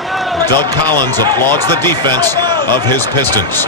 Doug Collins applauds the defense of his Pistons.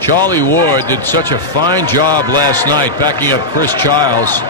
Charlie Ward did such a fine job last night backing up Chris Childs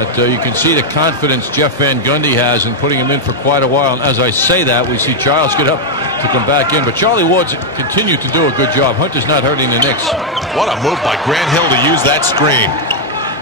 that you can see the confidence Jeff Van Gundy has in putting him in for quite a while. And as I say that, we see Childs get up to come back in. But Charlie Ward's continued to do a good job. Hunter's not hurting the Knicks. What a move by Grant Hill to use that screen.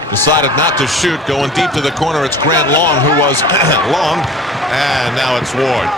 Decided not to shoot. Going deep to the corner, it's Grant Long, who was long. And now it's Ward.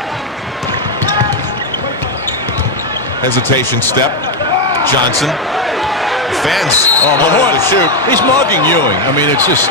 Hesitation step. Johnson. Fans. Mahorn to shoot. He's mugging Ewing. I mean, it's just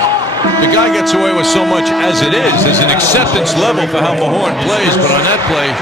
the guy gets away with so much as it is. There's an acceptance level for how Mahorn plays, but on that play,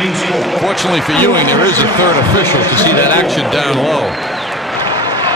fortunately for Ewing, there is a third official to see that action down low.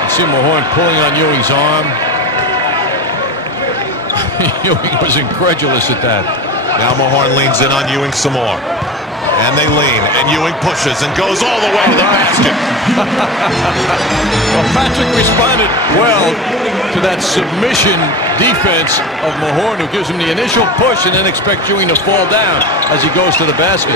You see Mahorn pulling on Ewing's arm. Ewing was incredulous at that. Now Mahorn leans in on Ewing some more. And they lean, and Ewing pushes and goes all the way to the basket. Well, Patrick responded well to that submission defense of Mahorn, who gives him the initial push and then expects Ewing to fall down as he goes to the basket.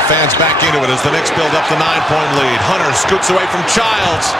The fans back into it as the Knicks build up the 9-point lead. Hunter scoots away from Childs.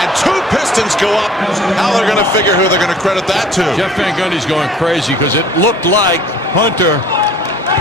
And 2 Pistons go up. How they're going to figure who they're going to credit that to. Jeff Van Gundy's going crazy because it looked like Hunter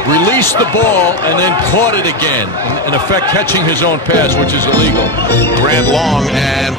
released the ball and then caught it again, in effect catching his own pass, which is illegal. Grant Long and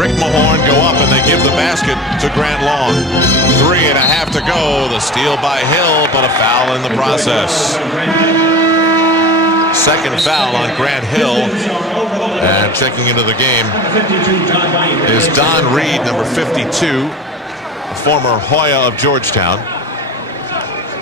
Rick Mahorn go up, and they give the basket to Grant Long. 3.5 to go. The steal by Hill, but a foul in the process. Second foul on Grant Hill. And checking into the game is Don Reed, number 52, a former Hoya of Georgetown.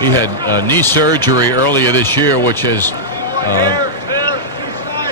He had knee surgery earlier this year, which has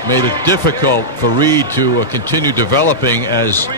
made it difficult for Reed to continue developing as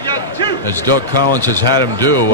Doug Collins has had him do.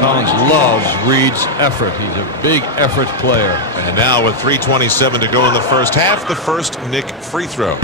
Collins loves Reed's effort. He's a big effort player. And now with 3:27 to go in the first half, the first Knick free throw.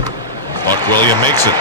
Buck Williams makes it.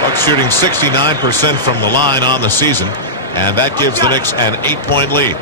Buck shooting 69% from the line on the season, and that gives the Knicks an 8-point lead.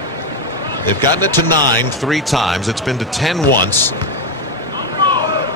They've gotten it to 9 3 times. It's been to 10 once.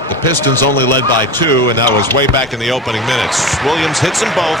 The Pistons only led by 2, and that was way back in the opening minutes. Williams hits them both,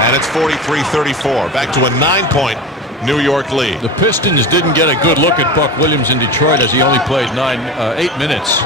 and it's 43-34. Back to a 9-point New York lead. The Pistons didn't get a good look at Buck Williams in Detroit as he only played 8 minutes.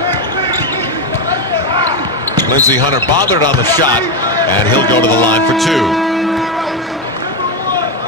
Lindsey Hunter bothered on the shot, and he'll go to the line for 2.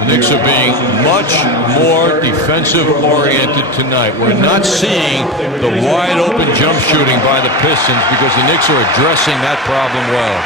The Knicks are being much more defensive-oriented tonight. We're not seeing the wide-open jump shooting by the Pistons because the Knicks are addressing that problem well.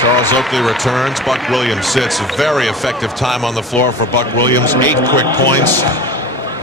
Charles Oakley returns. Buck Williams sits. A very effective time on the floor for Buck Williams. 8 quick points.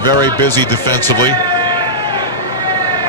Very busy defensively.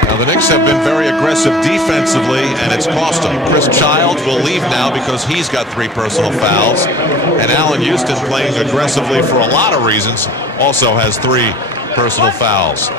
Now the Knicks have been very aggressive defensively, and it's cost them. Chris Child will leave now because he's got 3 personal fouls. And Allen Houston, playing aggressively for a lot of reasons, also has 3 personal fouls.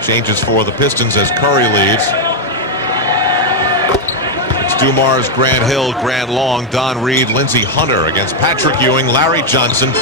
Changes for the Pistons as Curry leaves. It's Dumars, Grant Hill, Grant Long, Don Reed, Lindsey Hunter against Patrick Ewing, Larry Johnson,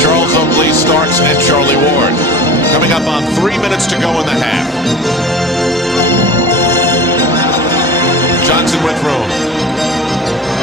Charles Oakley, Starks, and Charlie Ward. Coming up on 3 minutes to go in the half. Johnson with room.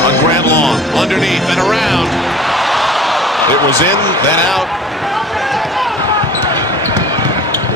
On Grant Long. Underneath and around. It was in, then out.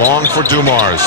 Long for Dumars.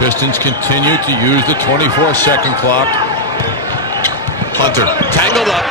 Pistons continue to use the 24-second clock. Hunter tangled up.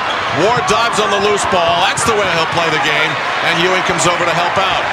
Ward dives on the loose ball. That's the way he'll play the game. And Ewing comes over to help out.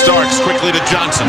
Starks quickly to Johnson.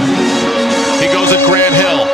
He goes at Grant Hill.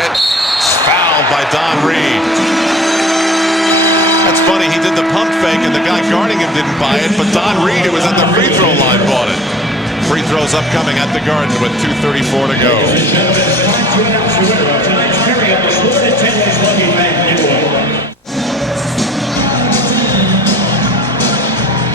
Gets fouled by Don Reed. That's funny. He did the pump fake and the guy guarding him didn't buy it, but Don Reed, who was at the free throw line, bought it. Free throws upcoming at the Garden with 2:34 to go.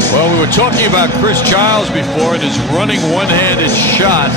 Well, we were talking about Chris Childs before and his running one-handed shot,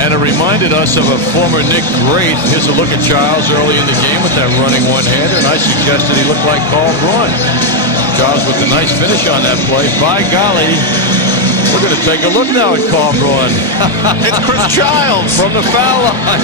and it reminded us of a former Knick great. Here's a look at Childs early in the game with that running one-hander, and I suggested he looked like Carl Braun. Childs with a nice finish on that play. By golly, we're going to take a look now at Carl Braun. It's Chris Childs from the foul line.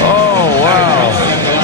Oh, wow.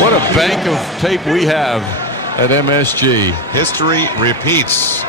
What a bank of tape we have at MSG. History repeats.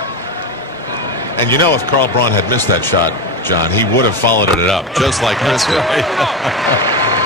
And you know, if Carl Braun had missed that shot, John, he would have followed it up just like this. Right.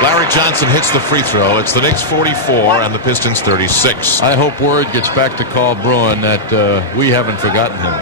Larry Johnson hits the free throw. It's the Knicks 44 and the Pistons 36. I hope word gets back to Carl Braun that we haven't forgotten him.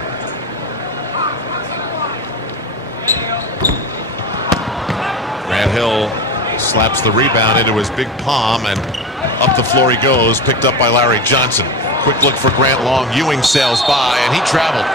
Grant Hill slaps the rebound into his big palm, and up the floor he goes, picked up by Larry Johnson. Quick look for Grant Long. Ewing sails by, and he traveled.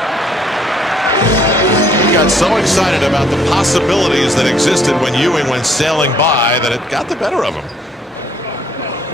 He got so excited about the possibilities that existed when Ewing went sailing by that it got the better of him.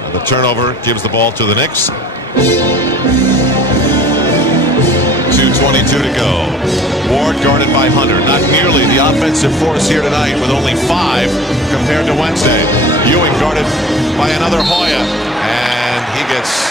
And the turnover gives the ball to the Knicks. 2:22 to go. Ward guarded by Hunter. Not nearly the offensive force here tonight with only 5 compared to Wednesday. Ewing guarded by another Hoya, and he gets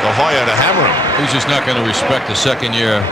the Hoya to hammer him. He's just not going to respect the second-year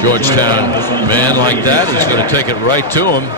Georgetown man like that. He's going to take it right to him.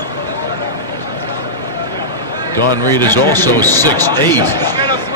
Don Reed is also 6'8".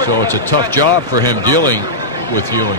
So it's a tough job for him dealing with Ewing.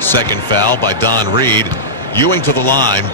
Second foul by Don Reed. Ewing to the line.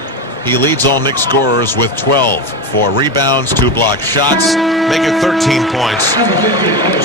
He leads all Knicks scorers with 12. 4 rebounds, 2 blocked shots. Make it 13 points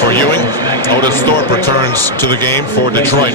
for Ewing. Otis Thorpe returns to the game for Detroit.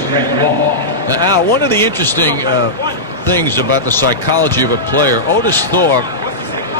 Now, Al, one of the interesting things about the psychology of a player, Otis Thorpe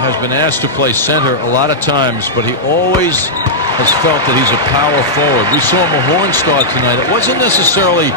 has been asked to play center a lot of times, but he always has felt that he's a power forward. We saw Mahorn start tonight. It wasn't necessarily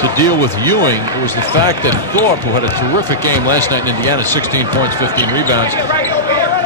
to deal with Ewing. It was the fact that Thorpe, who had a terrific game last night in Indiana, 16 points, 15 rebounds,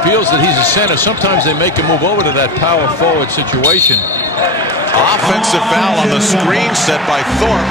feels that he's a center. Sometimes they make him move over to that power forward situation. Offensive foul on the screen set by Thorpe.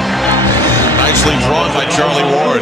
Nicely drawn by Charlie Ward.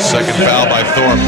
Second foul by Thorpe.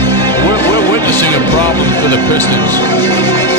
We're witnessing a problem for the Pistons.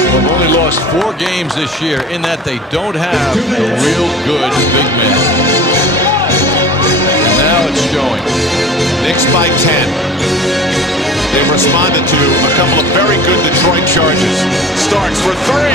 They've only lost 4 games this year in that they don't have a real good big man. And now it's showing. Knicks by 10. They've responded to a couple of very good Detroit charges. Starks for 3.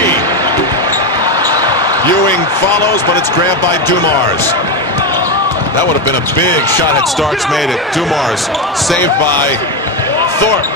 Ewing follows, but it's grabbed by Dumars. That would have been a big shot had Starks made it. Dumars saved by Thorpe.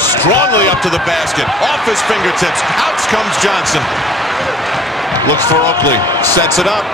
Strongly up to the basket. Off his fingertips. Out comes Johnson. Looks for Oakley. Sets it up.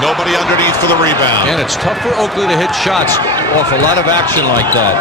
Nobody underneath for the rebound. And it's tough for Oakley to hit shots off a lot of action like that.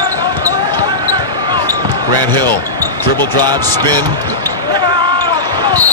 Grant Hill. Dribble drive, spin.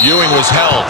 Ewing was held.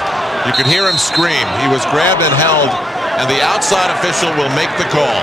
You could hear him scream. He was grabbed and held, and the outside official will make the call.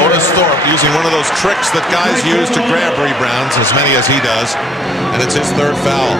Otis Thorpe using one of those tricks that guys use to grab rebounds, as many as he does, and it's his 3rd foul.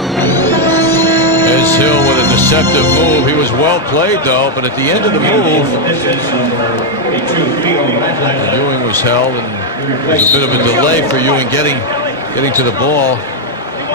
There's Hill with a deceptive move. He was well played, though, but at the end of the move, Ewing was held, and there was a bit of a delay for Ewing getting to the ball.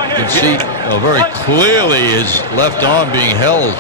You can see very clearly his left arm being held.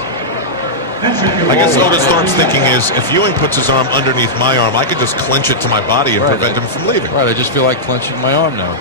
I guess Otis Thorpe's thinking is, if Ewing puts his arm underneath my arm, I could just clench it to my body and prevent him from leaving. Right, I just feel like clenching my arm now.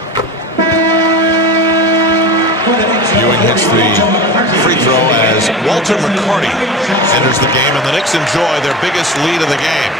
Ewing hits the free throw as Walter McCarty enters the game, and the Knicks enjoy their biggest lead of the game.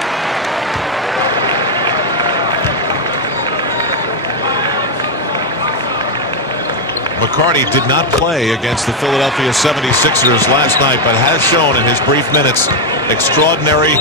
McCarty did not play against the Philadelphia 76ers last night, but has shown in his brief minutes extraordinary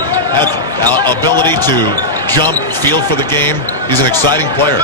ability to jump, feel for the game. He's an exciting player.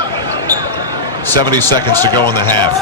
70 seconds to go in the half.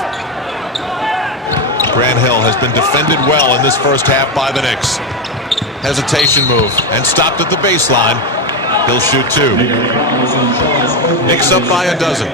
Grant Hill has been defended well in this first half by the Knicks. Hesitation move and stopped at the baseline. He'll shoot 2. Knicks up by a dozen.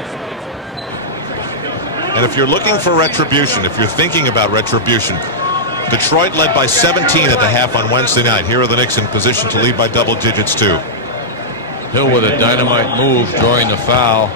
And if you're looking for retribution, if you're thinking about retribution, Detroit led by 17 at the half on Wednesday night. Here are the Knicks in position to lead by double digits too. Hill with a dynamite move, drawing the foul.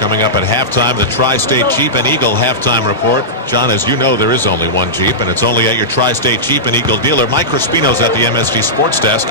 Coming up at halftime, the Tri-State Jeep and Eagle halftime report. John, as you know, there is only one Jeep, and it's only at your Tri-State Jeep and Eagle dealer. Mike Crispino's at the MSG Sports Desk.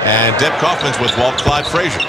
And Deb Kaufman's with Walt Clyde Frazier.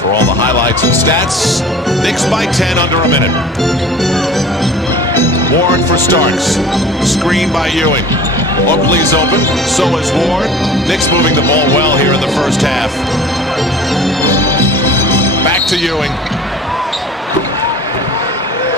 For all the highlights and stats, Knicks by 10 under a minute. Ward for Starks. Screen by Ewing. Oakley's open. So is Ward. Knicks moving the ball well here in the first half. Back to Ewing.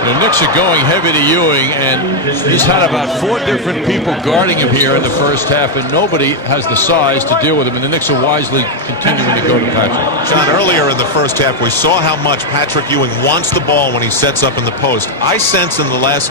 The Knicks are going heavy to Ewing, and he's had about 4 different people guarding him here in the first half, and nobody has the size to deal with him, and the Knicks are wisely continuing to go to Patrick. John, earlier in the first half, we saw how much Patrick Ewing wants the ball when he sets up in the post. I sense in the last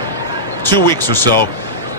2 weeks or so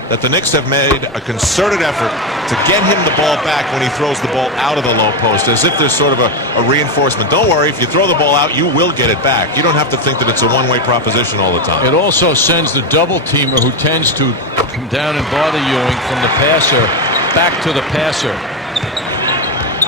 that the Knicks have made a concerted effort to get him the ball back when he throws the ball out of the low post, as if there's sort of a reinforcement. Don't worry, if you throw the ball out, you will get it back. You don't have to think that it's a one-way proposition all the time. It also sends the double-teamer who tends to come down and bother Ewing from the passer back to the passer.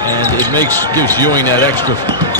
And it gives Ewing that extra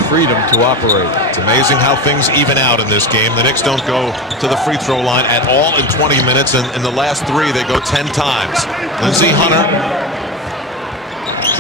freedom to operate. It's amazing how things even out in this game. The Knicks don't go to the free throw line at all in 20 minutes, and in the last 3 they go 10 times. Lindsey Hunter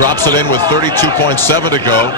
drops it in with 32.7 to go.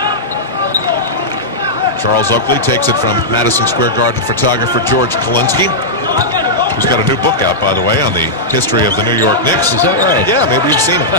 Charles Oakley takes it from Madison Square Garden photographer George Kalinsky, who's got a new book out, by the way, on the history of the New York Knicks. Is that right? Yeah, maybe you've seen it.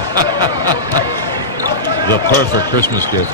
The perfect Christmas gift.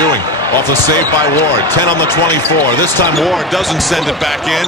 Ewing off the save by Ward. 10 on the 24. This time Ward doesn't send it back in.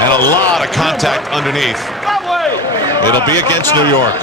And a lot of contact underneath. It'll be against New York.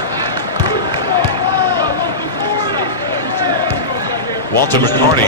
Walter McCarty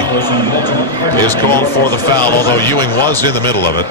is called for the foul, although Ewing was in the middle of it.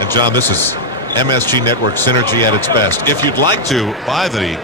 And John, this is MSG Network synergy at its best. If you'd like to buy the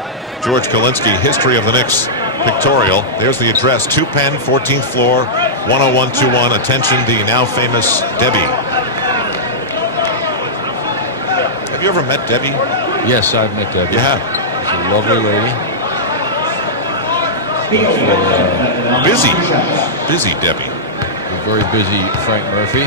George Kalinsky History of the Knicks pictorial, there's the address, 2 Penn, 14th floor, 10121. Attention, the now famous Debbie. Have you ever met Debbie? Yes, I've met Debbie. You have? She's a lovely lady. Busy Debbie. A very busy Frank Murphy,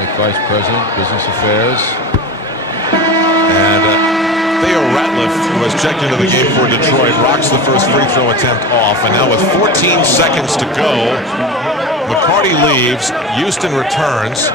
like Vice President, Business Affairs. And Theo Ratliff, who has checked into the game for Detroit, rocks the first free throw attempt off. And now with 14 seconds to go, McCarty leaves, Houston returns.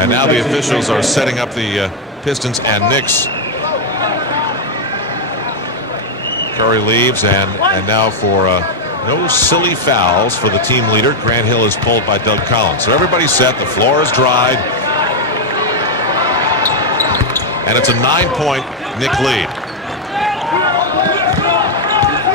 And now the officials are setting up the Pistons and Knicks. Curry leaves, and now for no silly fouls for the team leader. Grant Hill is pulled by Doug Collins. So everybody's set. The floor is dried. And it's a 9-point Knick lead.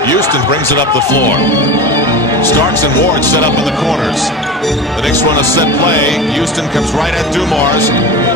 Houston brings it up the floor. Starks and Ward set up in the corners. The Knicks run a set play. Houston comes right at Dumars.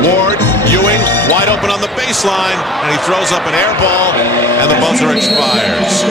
Ward, Ewing, wide open on the baseline, and he throws up an air ball, and the buzzer expires.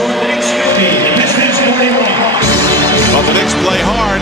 But the Knicks play hard.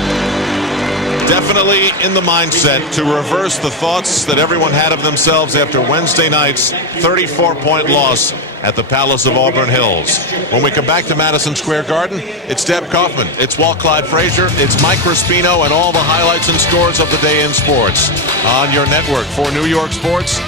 Definitely in the mindset to reverse the thoughts that everyone had of themselves after Wednesday night's 34-point loss at the Palace of Auburn Hills. When we come back to Madison Square Garden, it's Deb Kaufman, it's Walt Clyde Frazier, it's Mike Crispino, and all the highlights and scores of the day in sports on your network for New York Sports,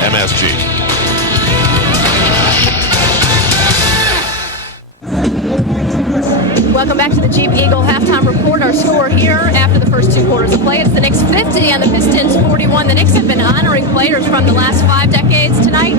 MSG. Welcome back to the Jeep Eagle halftime report. Our score here after the first 2 quarters of play. It's the Knicks 50 and the Pistons 41. The Knicks have been honoring players from the last 5 decades tonight.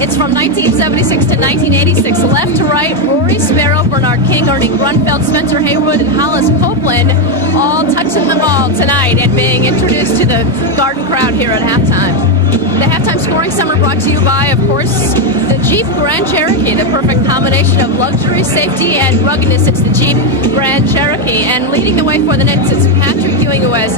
It's from 1976 to 1986. Left to right, Rory Sparrow, Bernard King, Ernie Grunfeld, Spencer Haywood, and Hollis Copeland all touching the ball tonight and being introduced to the Garden crowd here at halftime. The halftime scoring summer brought to you by, of course, the Jeep Grand Cherokee, the perfect combination of luxury, safety, and ruggedness. It's the Jeep Grand Cherokee. And leading the way for the Knicks, it's Patrick Ewing, who has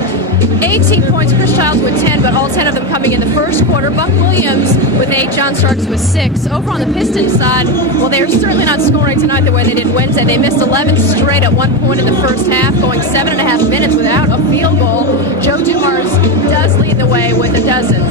18 points, Chris Childs with 10, but all 10 of them coming in the first quarter. Buck Williams with 8, John Starks with 6. Over on the Pistons side, well, they're certainly not scoring tonight the way they did Wednesday. They missed 11 straight at one point in the first half, going 7.5 minutes without a field goal. Joe Dumars does lead the way with a dozen.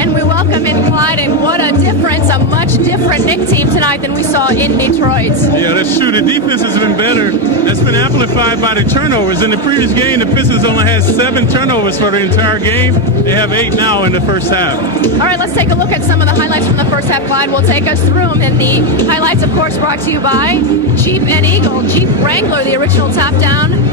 And we welcome in Clyde, and what a difference, a much different Knick team tonight than we saw in Detroit. Yeah, that's true. The defense has been better. That's been amplified by the turnovers. In the previous game, the Pistons only had 7 turnovers for the entire game. They have 8 now in the first half. All right, let's take a look at some of the highlights from the first half. Clyde will take us through them. And the highlights, of course, brought to you by Jeep and Eagle. Jeep Wrangler, the original top-down,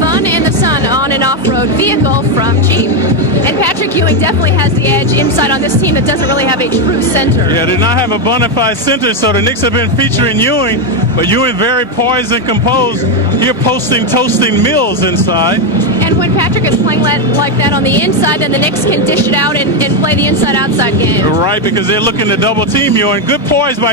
fun in the sun on and off-road vehicle from Jeep. And Patrick Ewing definitely has the edge inside on this team that doesn't really have a true center. Yeah, they not have a bona fide center, so the Knicks have been featuring Ewing, but Ewing very poised and composed. Here toasting Mills inside. And when Patrick is playing like that on the inside, then the Knicks can dish it out and play the inside-outside game. Right, because they're looking to double team Ewing. Good poise by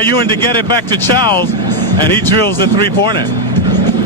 Ewing to get it back to Childs, and he drills the three-pointer.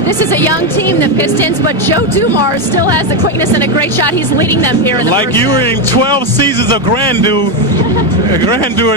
This is a young team, the Pistons, but Joe Dumars still has the quickness and a great shot. He's leading them here in the like first Ewing, half. 12 seasons of grandeur,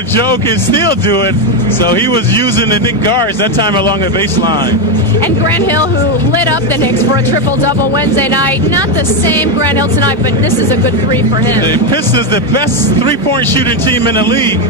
Joe can still do it. So he was using the Knick guards that time along the baseline. And Grant Hill, who lit up the Knicks for a triple-double Wednesday night. Not the same Grant Hill tonight, but this is a good 3 for him. The Pistons, the best three-point shooting team in the league.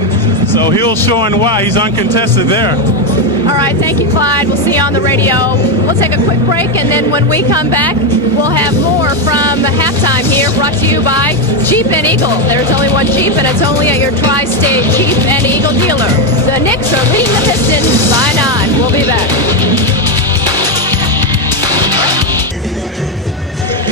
So Hill's showing why. He's uncontested there. All right, thank you, Clyde. We'll see you on the radio. We'll take a quick break, and then when we come back, we'll have more from halftime here, brought to you by Jeep and Eagle. There's only one Jeep, and it's only at your tri-state Jeep and Eagle dealer. The Knicks are leading the Pistons by 9. We'll be back.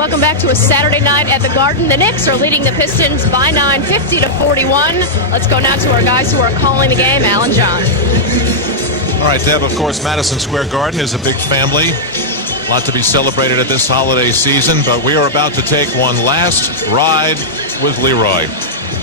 Welcome back to a Saturday night at the Garden. The Knicks are leading the Pistons by 9, 50-41. Let's go now to our guys who are calling the game, Al and John. All right, Deb, of course, Madison Square Garden is a big family. A lot to be celebrated at this holiday season, but we are about to take one last ride with Leroy.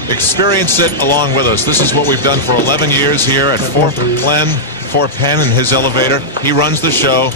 Experience it along with us. This is what we've done for 11 years here at Fort Penn in his elevator. He runs the show,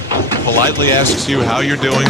politely asks you how you're doing,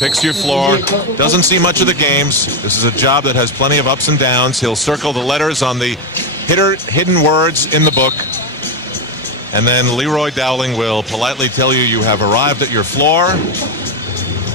picks your floor, doesn't see much of the games. This is a job that has plenty of ups and downs. He'll circle the letters on the hidden words in the book. And then Leroy Dowling will politely tell you have arrived at your floor.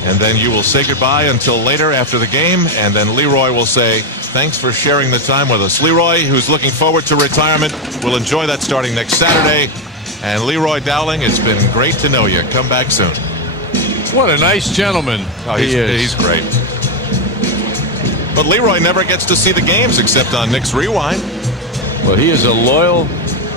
And then you will say goodbye until later after the game. And then Leroy will say, thanks for sharing the time with us. Leroy, who's looking forward to retirement, will enjoy that starting next Saturday. And Leroy Dowling, it's been great to know you. Come back soon. What a nice gentleman He's great. But Leroy never gets to see the games except on Knicks Rewind. Well, he is a loyal,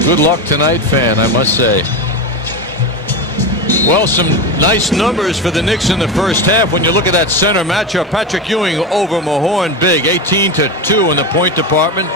good luck tonight fan, I must say. Well, some nice numbers for the Knicks in the first half. When you look at that center matchup, Patrick Ewing over Mahorn big, 18-2 in the point department.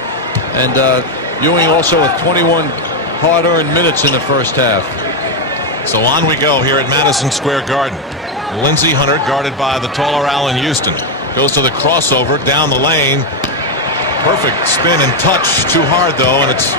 And Ewing also with 21 hard-earned minutes in the first half. So on we go here at Madison Square Garden. Lindsey Hunter, guarded by the taller Allen Houston, goes to the crossover down the lane. Perfect spin and touch. Too hard, though, and it's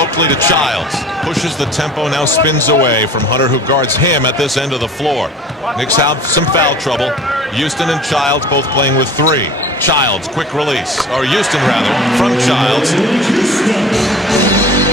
Oakley to Childs. Pushes the tempo, now spins away from Hunter, who guards him at this end of the floor. Knicks have some foul trouble. Houston and Childs both playing with 3. Childs, quick release. Or Houston, rather, from Childs.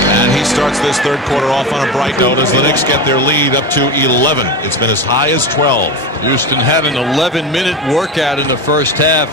And he starts this third quarter off on a bright note as the Knicks get their lead up to 11. It's been as high as 12. Houston had an 11-minute workout in the first half,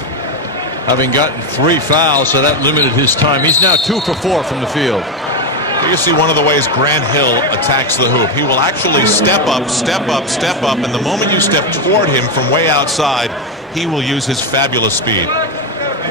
having gotten 3 fouls, so that limited his time. He's now 2 for 4 from the field. You see one of the ways Grant Hill attacks the hoop. He will actually step up, and the moment you step toward him from way outside, he will use his fabulous speed.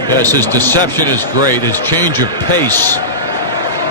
Yes, his deception is great. His change of pace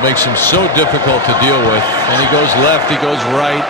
makes him so difficult to deal with. And he goes left, he goes right.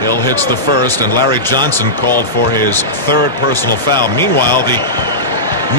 Hill hits the first, and Larry Johnson called for his 3rd personal foul. Meanwhile, the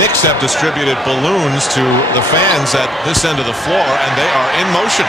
Knicks have distributed balloons to the fans at this end of the floor, and they are in motion.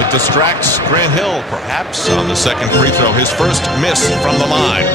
It distracts Grant Hill, perhaps, on the second free throw. His first miss from the line.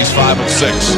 He's 5 of 6.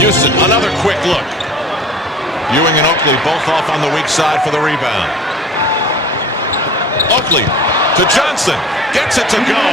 Houston, another quick look. Ewing and Oakley both off on the weak side for the rebound. Oakley to Johnson. Gets it to go.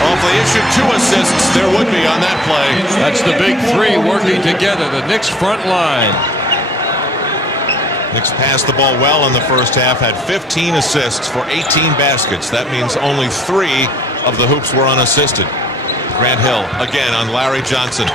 Well, if they issued 2 assists, there would be on that play. That's the big 3 working together. The Knicks front line. Knicks passed the ball well in the first half, had 15 assists for 18 baskets. That means only 3 of the hoops were unassisted. Grant Hill again on Larry Johnson.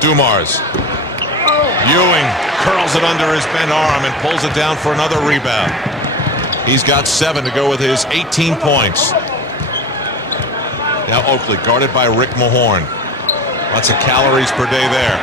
Dumars. Ewing curls it under his bent arm and pulls it down for another rebound. He's got 7 to go with his 18 points. Now Oakley guarded by Rick Mahorn. Lots of calories per day there.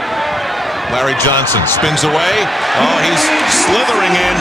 Larry Johnson spins away. Oh, he's slithering in,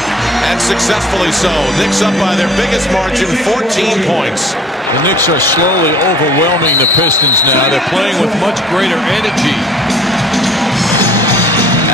and successfully so. Knicks up by their biggest margin, 14 points. The Knicks are slowly overwhelming the Pistons now. They're playing with much greater energy.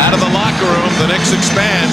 Out of the locker room, the Knicks expand.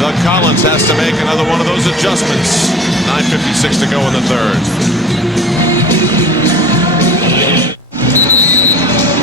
Doug Collins has to make another one of those adjustments. 9:56 to go in the third.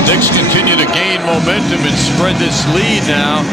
Knicks continue to gain momentum and spread this lead now.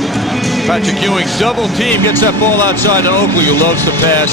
Patrick Ewing double team, gets that ball outside to Oakley, who loves to pass.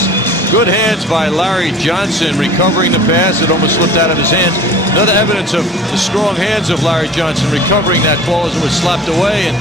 Good hands by Larry Johnson recovering the pass. It almost slipped out of his hands. Another evidence of the strong hands of Larry Johnson recovering that ball as it was slapped away and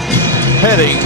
heading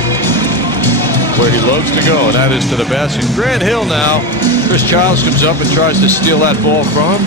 where he loves to go, and that is to the basket. Grant Hill now. Chris Childs comes up and tries to steal that ball from him.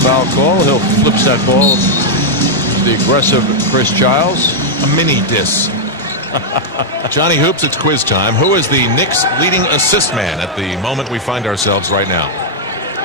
Foul call. Hill flips that ball. The aggressive Chris Childs. A mini diss. Johnny Hoops, it's quiz time. Who is the Knicks leading assist man at the moment we find ourselves right now?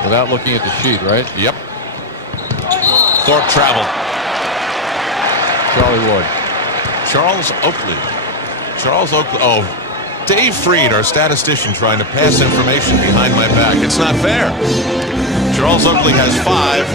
Without looking at the sheet, right? Yep. Thorpe traveled. Charlie Ward. Charles Oakley. Charles Oakley. Oh, Dave Freed, our statistician, trying to pass information behind my back. It's not fair. Charles Oakley has 5.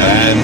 And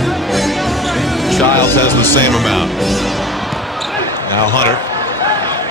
Childs has the same amount. Now Hunter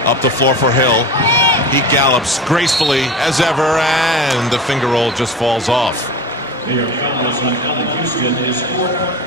up the floor for Hill. He gallops gracefully as ever, and the finger roll just falls off.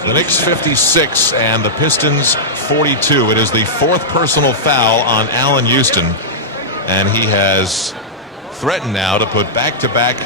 The Knicks 56 and the Pistons 42. It is the 4th personal foul on Allen Houston, and he has threatened now to put back-to-back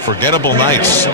forgettable nights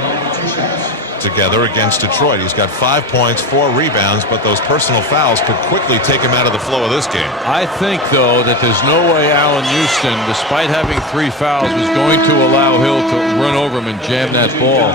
together against Detroit. He's got 5 points, 4 rebounds, but those personal fouls could quickly take him out of the flow of this game. I think, though, that there's no way Allen Houston, despite having 3 fouls, was going to allow Hill to run over him and jam that ball.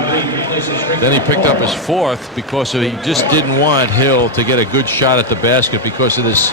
Then he picked up his 4th because he just didn't want Hill to get a good shot at the basket because of this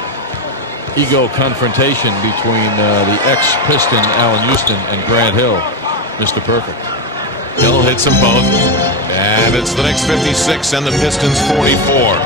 ego confrontation between the ex-Piston Allen Houston and Grant Hill. Mr. Perfect. Hill hits them both, and it's the Knicks 56 and the Pistons 44.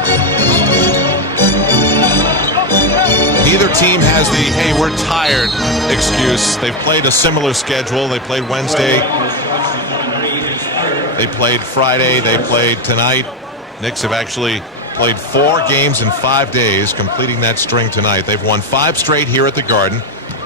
Neither team has the "hey, we're tired" excuse. They've played a similar schedule. They played Wednesday, they played Friday, they played tonight. Knicks have actually played 4 games in 5 days, completing that string tonight. They've won 5 straight here at the Garden.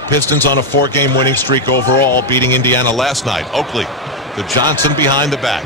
Pistons on a 4-game winning streak overall, beating Indiana last night. Oakley to Johnson behind the back.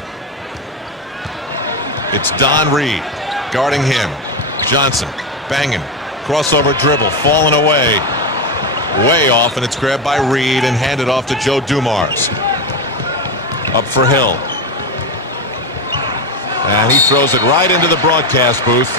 It's Don Reed guarding him. Johnson banging. Crossover dribble. Falling away. Way off, and it's grabbed by Reed and handed off to Joe Dumars. Up for Hill. And he throws it right into the broadcast booth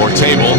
or table.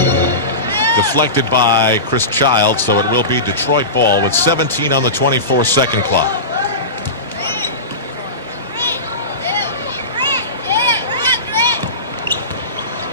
Deflected by Chris Childs, so it will be Detroit ball with 17 on the 24-second clock.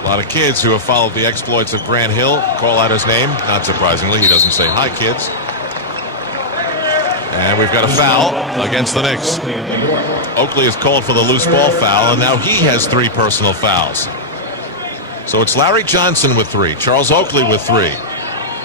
A lot of kids who have followed the exploits of Grant Hill call out his name. Not surprisingly, he doesn't say hi, kids. And we've got a foul against the Knicks. Oakley is called for the loose ball foul, and now he has 3 personal fouls. So it's Larry Johnson with 3, Charles Oakley with 3,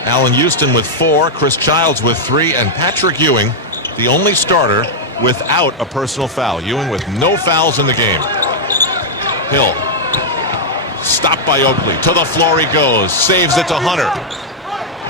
Allen Houston with 4, Chris Childs with 3, and Patrick Ewing, the only starter without a personal foul. Ewing with no fouls in the game. Hill. Stopped by Oakley. To the floor he goes. Saves it to Hunter.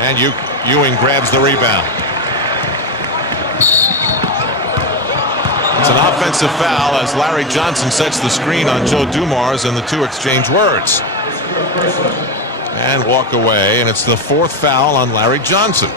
And Ewing grabs the rebound. It's an offensive foul as Larry Johnson sets the screen on Joe Dumars, and the two exchange words. And walk away, and it's the 4th foul on Larry Johnson.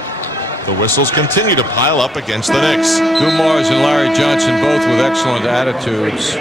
The whistles continue to pile up against the Knicks. Dumars and Larry Johnson both with excellent attitudes.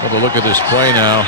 Have a look at this play now.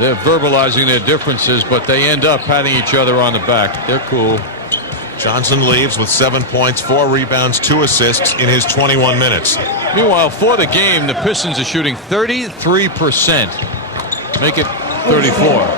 They're verbalizing their differences, but they end up patting each other on the back. They're cool. Johnson leaves with 7 points, 4 rebounds, 2 assists in his 21 minutes. Meanwhile, for the game, the Pistons are shooting 33%. Make it 34.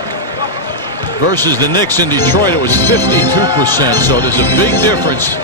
Versus the Knicks in Detroit, it was 52%. So there's a big difference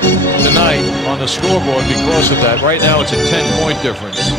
tonight on the scoreboard because of that. Right now, it's a 10-point difference.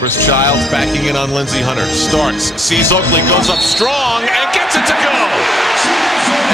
Chris Childs backing in on Lindsey Hunter. Starts, sees Oakley, goes up strong, and gets it to go.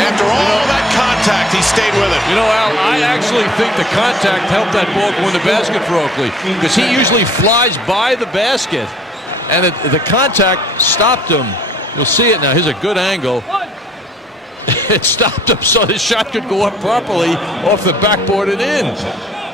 After all that contact, he stayed with it. You know, Al, I actually think the contact helped that ball go in the basket for Oakley because he usually flies by the basket, and the contact stopped him. You'll see it now. Here's a good angle. It stopped him so his shot could go up properly off the backboard and in.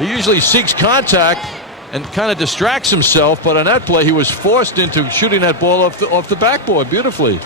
He usually seeks contact and kind of distracts himself, but on that play he was forced into shooting that ball off the backboard beautifully.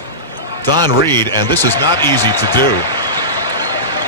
Don Reed, and this is not easy to do,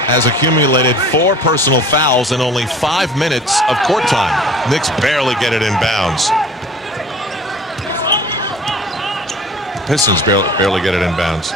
has accumulated 4 personal fouls in only 5 minutes of court time. Knicks barely get it in bounds. Pistons barely get it in bounds.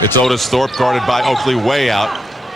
It's Otis Thorpe guarded by Oakley way out.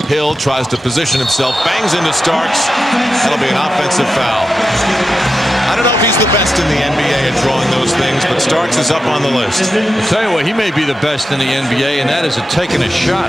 Hill tries to position himself, bangs into Starks. That'll be an offensive foul. I don't know if he's the best in the NBA at drawing those things, but Starks is up on the list. I'll tell you what, he may be the best in the NBA, and that is at taking a shot.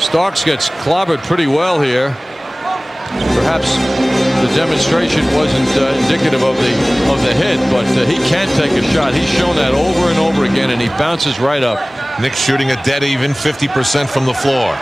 Starks gets clobbered pretty well here. Perhaps The demonstration wasn't indicative of the hit, but he can take a shot. He's shown that over and over again, and he bounces right up. Knicks shooting a dead even 50% from the floor.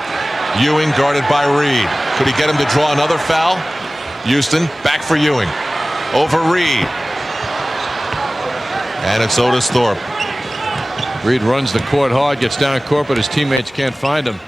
Ewing guarded by Reed. Could he get him to draw another foul? Houston back for Ewing. Over Reed. And it's Otis Thorpe. Reed runs the court hard, gets down court, but his teammates can't find him.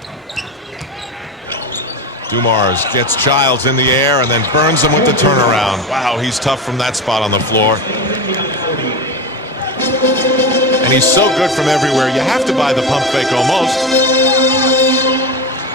Dumars gets Childs in the air and then burns him with the turnaround. Wow, he's tough from that spot on the floor. And he's so good from everywhere. You have to buy the pump fake almost.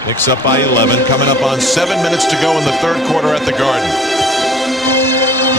Knicks up by 11, coming up on 7 minutes to go in the third quarter at the Garden.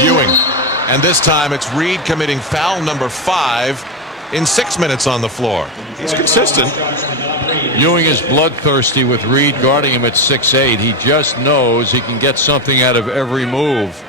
Ewing. And this time it's Reed committing foul number 5 in 6 minutes on the floor. He's consistent. Ewing is bloodthirsty with Reed guarding him at 6'8". He just knows he can get something out of every move.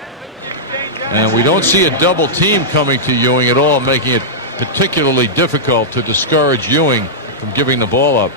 And we don't see a double team coming to Ewing at all, making it particularly difficult to discourage Ewing from giving the ball up.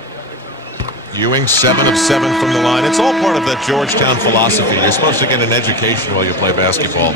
Ewing 7 of 7 from the line. It's all part of that Georgetown philosophy. You're supposed to get an education while you play basketball.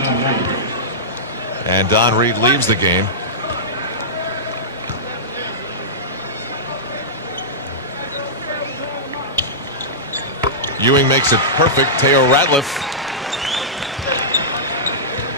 And Don Reed leaves the game. Ewing makes it perfect. Teo Ratliff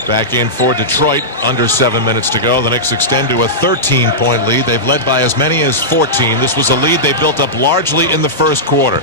back in for Detroit. Under 7 minutes to go. The Knicks extend to a 13-point lead. They've led by as many as 14. This was a lead they built up largely in the first quarter.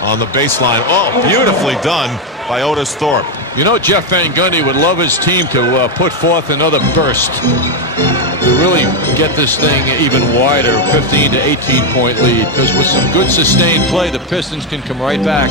On the baseline. Oh, beautifully done by Otis Thorpe. You know, Jeff Van Gundy would love his team to put forth another burst to really get this thing even wider, 15 to 18-point lead, because with some good sustained play, the Pistons can come right back.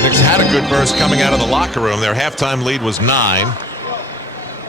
Knicks had a good burst coming out of the locker room. Their halftime lead was 9,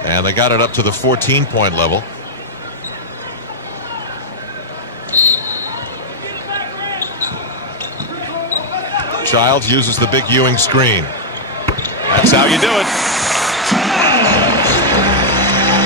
and they got it up to the 14-point level. Childs uses the big Ewing screen. That's how you do it.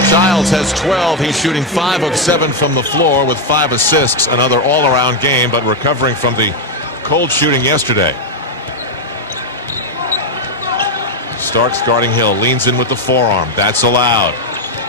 Childs has 12. He's shooting 5 of 7 from the floor with 5 assists. Another all-around game, but recovering from the cold shooting yesterday. Starks guarding Hill. Leans in with the forearm. That's allowed.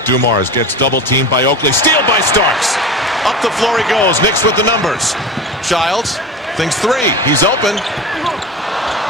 Dumars gets double-teamed by Oakley. Steal by Starks. Up the floor he goes. Knicks with the numbers. Childs thinks 3. He's open.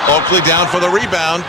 Oakley down for the rebound.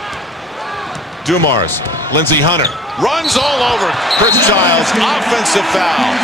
Dumars. Lindsey Hunter runs all over Chris Childs. Offensive foul.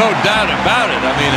No doubt about it. I mean,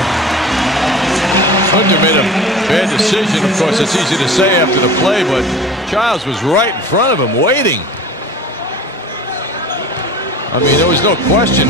Hunter made a bad decision. Of course, it's easy to say after the play, but Childs was right in front of him, waiting. I mean, there was no question.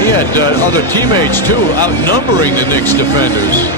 He had other teammates, too, outnumbering the Knicks defenders.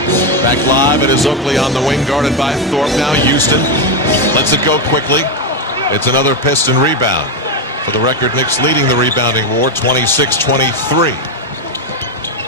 Back live, it is Oakley on the wing, guarded by Thorpe. Now Houston lets it go quickly. It's another Piston rebound. For the record, Knicks leading the rebounding war, 26-23.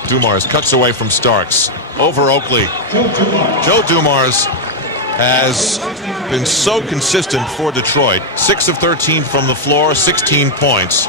Dumars cuts away from Starks. Over Oakley. Joe Dumars has been so consistent for Detroit. 6 of 13 from the floor, 16 points.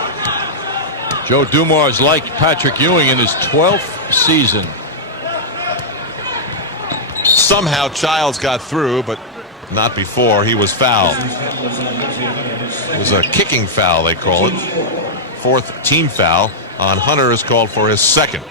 Joe Dumars, like Patrick Ewing, in his 12th season. Somehow Childs got through, but not before. He was fouled. It was a kicking foul, they call it. 4th team foul on Hunter is called for his 2nd.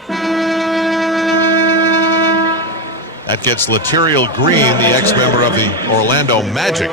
That gets Laterial Green, the ex-member of the Orlando Magic,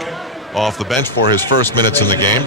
off the bench for his first minutes in the game.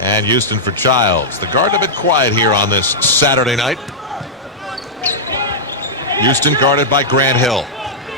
And Houston for Childs. The Garden a bit quiet here on this Saturday night. Houston guarded by Grant Hill,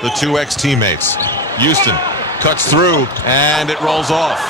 the 2 ex-teammates. Houston cuts through, and it rolls off.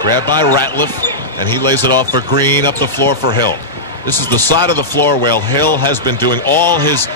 Grabbed by Ratliff, and he lays it off for Green, up the floor for Hill. This is the side of the floor where Hill has been doing all his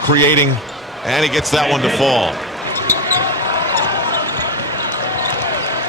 creating, and he gets that one to fall.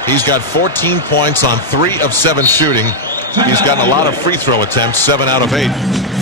He's got 14 points on 3 of 7 shooting. He's gotten a lot of free throw attempts, 7 out of 8.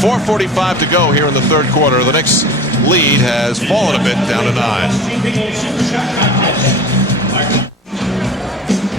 4:45 to go here in the third quarter. The Knicks lead has fallen a bit, down to 9.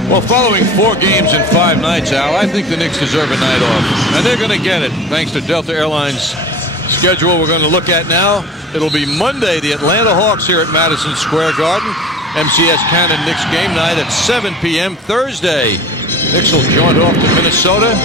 Well, following 4 games in 5 nights, Al, I think the Knicks deserve a night off. And they're going to get it, thanks to Delta Airlines' schedule we're going to look at now. It'll be Monday, the Atlanta Hawks here at Madison Square Garden. MCS Cannon Knicks game night at 7 p.m. Thursday. Knicks will jaunt off to Minnesota.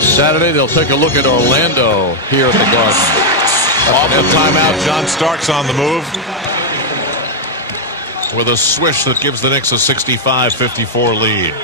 Saturday, they'll take a look at Orlando here at the Garden. Off the timeout, John Starks on the move with a swish that gives the Knicks a 65-54 lead.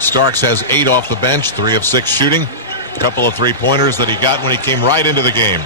Starks has 8 off the bench, 3 of 6 shooting. A couple of three-pointers that he got when he came right into the game.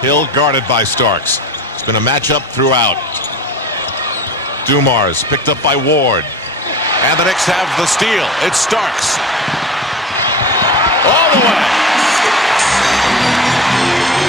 Hill guarded by Starks. It's been a matchup throughout. Dumars picked up by Ward. And the Knicks have the steal. It's Starks. All the way.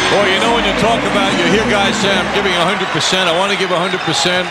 Boy, you know when you talk about, you hear guys say, I'm giving 100%. I want to give 100%.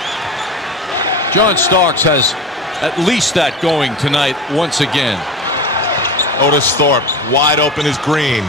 John Starks has at least that going tonight once again. Otis Thorpe wide open is Green.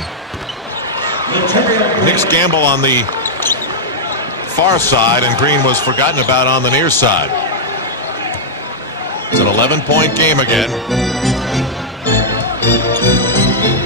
Knicks gamble on the far side, and Green was forgotten about on the near side. It's an 11-point game again.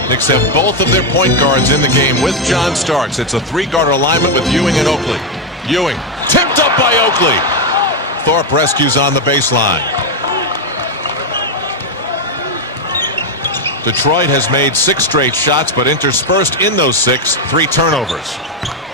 Knicks have both of their point guards in the game with John Starks. It's a 3-guard alignment with Ewing and Oakley. Ewing tipped up by Oakley. Thorpe rescues on the baseline. Detroit has made 6 straight shots, but interspersed in those 6, 3 turnovers.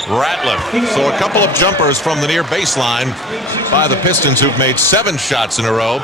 Ratliff. So a couple of jumpers from the near baseline by the Pistons, who've made 7 shots in a row.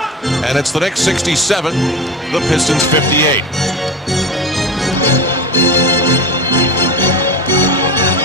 And it's the Knicks 67, the Pistons 58.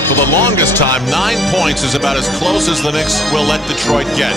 For the longest time, 9 points is about as close as the Knicks will let Detroit get.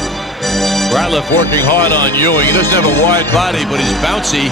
Ratliff working hard on Ewing. He doesn't have a wide body, but he's bouncy.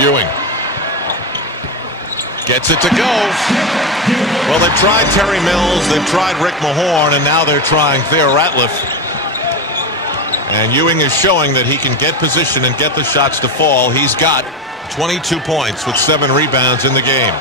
Ewing gets it to go. Well, they've tried Terry Mills, they've tried Rick Mahorn, and now they're trying Theo Ratliff. And Ewing is showing that he can get position and get the shots to fall. He's got 22 points with 7 rebounds in the game.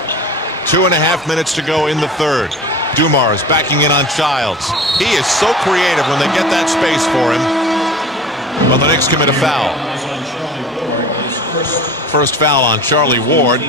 2.5 minutes to go in the third. Dumars backing in on Childs. He is so creative when they get that space for him. But the Knicks commit a foul. First foul on Charlie Ward.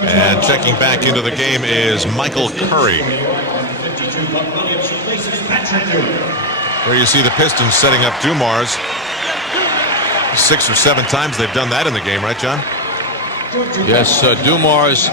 And checking back into the game is Michael Curry. There you see the Pistons setting up Dumars. 6 or 7 times they've done that in the game, right, John? Yes, Dumars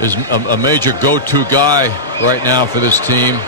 is a major go-to guy right now for this team,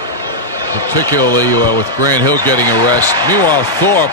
particularly with Grant Hill getting a rest. Meanwhile, Thorpe,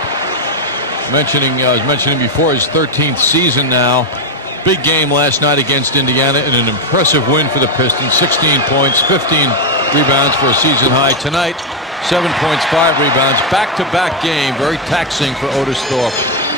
I was mentioning before, his 13th season now. Big game last night against Indiana and an impressive win for the Pistons. 16 points, 15 rebounds for a season high. Tonight, 7 points, 5 rebounds. Back-to-back game, very taxing for Otis Thorpe.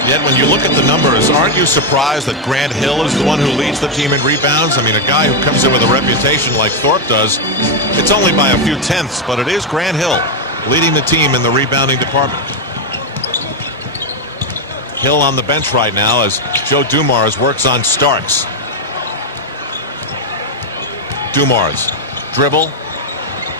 Yet when you look at the numbers, aren't you surprised that Grant Hill is the one who leads the team in rebounds? I mean, a guy who comes in with a reputation like Thorpe does, it's only by a few tenths, but it is Grant Hill leading the team in the rebounding department. Hill on the bench right now as Joe Dumars works on Starks. Dumars, dribble,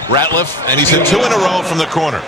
Ratliff, and he's hit 2 in a row from the corner.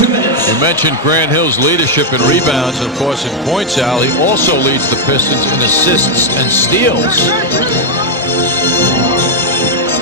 You mentioned Grant Hill's leadership in rebounds, and of course in points, Al. He also leads the Pistons in assists and steals.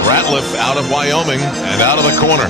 Ratliff out of Wyoming and out of the corner.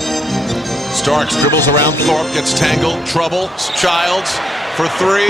Starks dribbles around Thorpe, gets tangled, trouble, Childs for 3.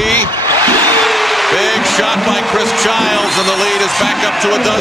Big shot by Chris Childs, and the lead is back up to 12.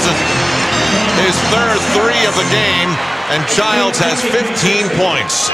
His third 3 of the game, and Childs has 15 points.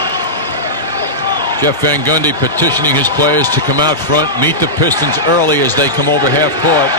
Jeff Van Gundy petitioning his players to come out front, meet the Pistons early as they come over half court.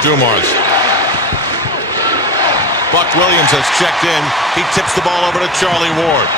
Dumars. Buck Williams has checked in. He tips the ball over to Charlie Ward.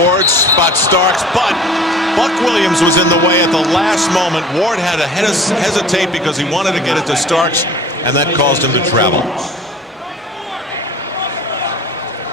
Ward spots Starks, but Buck Williams was in the way at the last moment. Ward had to hesitate because he wanted to get it to Starks, and that caused him to travel.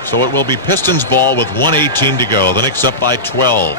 So it will be Pistons ball with 1:18 to go. The Knicks up by 12.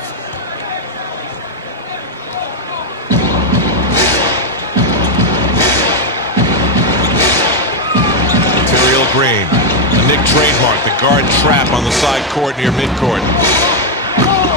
Material Green. The Knick trademark, the guard trap on the side court near midcourt.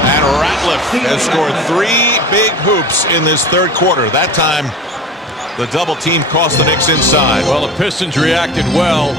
And Ratliff has scored 3 big hoops in this third quarter. That time The double team cost the Knicks inside. Well, the Pistons reacted well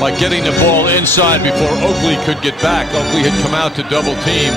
by getting the ball inside before Oakley could get back. Oakley had come out to double team.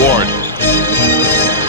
Ward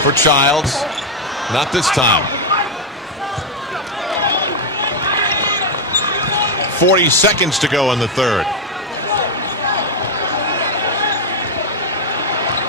for Childs. Not this time. 40 seconds to go in the third.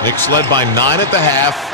Knicks led by 9 at the half.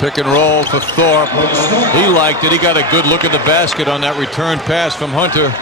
Pick and roll for Thorpe. He liked it. He got a good look at the basket on that return pass from Hunter.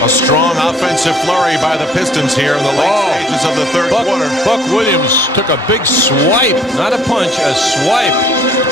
A strong offensive flurry by the Pistons here in the late stages of the third quarter. Buck Williams took a big swipe, not a punch, a swipe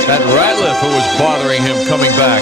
at Ratliff, who was bothering him coming back.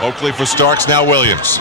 Oakley for Starks, now Williams.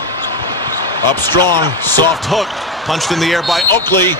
Up strong, soft hook, punched in the air by Oakley.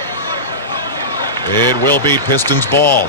It will be Pistons ball.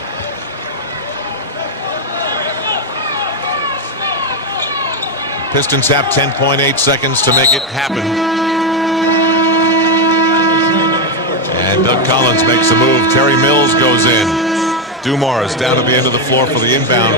Pistons have 10.8 seconds to make it happen. And Doug Collins makes a move. Terry Mills goes in. Dumars down at the end of the floor for the inbound.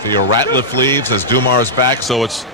Theo Ratliff leaves as Dumars back, so it's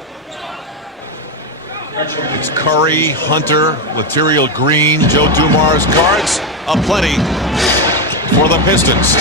Curry, Hunter, Laterial Green, Joe Dumars. Guards aplenty for the Pistons.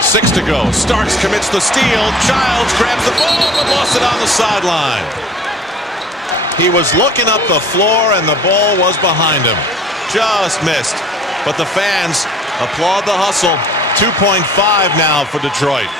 6 to go. Starks commits the steal. Childs grabs the ball but lost it on the sideline. He was looking up the floor and the ball was behind him. Just missed. But the fans applaud the hustle. 2.5 now for Detroit.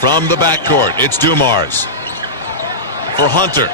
From the backcourt, it's Dumars. For Hunter.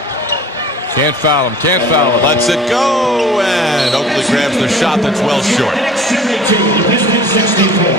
Can't foul him. Can't foul him. Lets it go, and Oakley grabs the shot that's well short.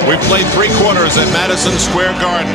We've played 3 quarters at Madison Square Garden.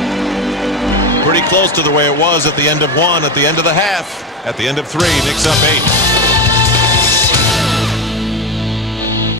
Pretty close to the way it was at the end of 1, at the end of the half, at the end of 3. Knicks up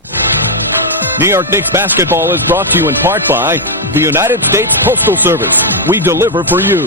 8. New York Knicks basketball is brought to you in part by the United States Postal Service. We deliver for you.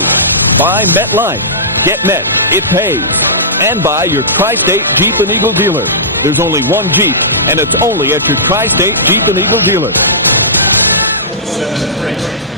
By MetLife. Get Met. It pays. And by your Tri-State Jeep and Eagle dealer. There's only one Jeep, and it's only at your Tri-State Jeep and Eagle dealer.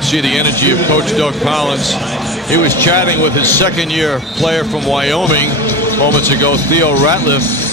See the energy of Coach Doug Collins. He was chatting with his second-year player from Wyoming moments ago, Theo Ratliff.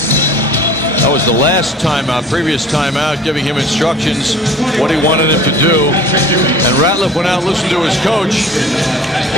That was the last timeout, previous timeout, giving him instructions, what he wanted him to do. And Ratliff went out and listened to his coach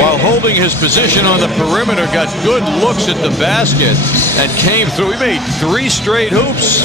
while holding his position on the perimeter, got good looks at the basket, and came through. He made 3 straight hoops.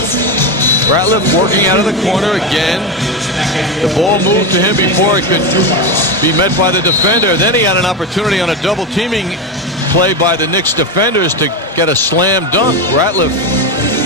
Ratliff working out of the corner again. The ball moved to him before it could be met by the defender. Then he had an opportunity on a double teaming play by the Knicks defenders to get a slam dunk. Ratliff,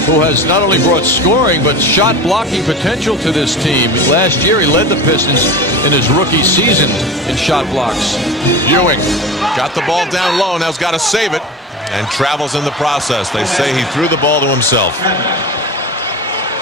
who has not only brought scoring but shot blocking potential to this team. Last year he led the Pistons in his rookie season in shot blocks. Ewing got the ball down low, now's got to save it, and travels in the process. They say he threw the ball to himself.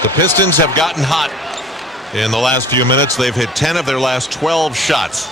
The Pistons have gotten hot in the last few minutes. They've hit 10 of their last 12 shots.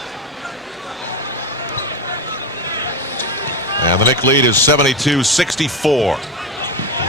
And the Knicks lead is 72-64.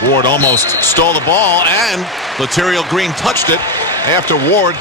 Ward almost stole the ball, and Laterial Green touched it after Ward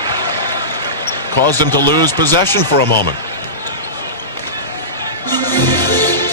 caused him to lose possession for a moment.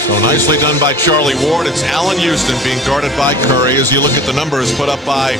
So nicely done by Charlie Ward. It's Allen Houston being guarded by Curry as you look at the numbers put up by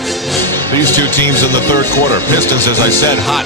these two teams in the third quarter. Pistons, as I said, hot.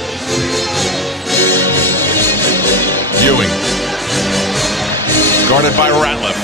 Ewing guarded by Ratliff.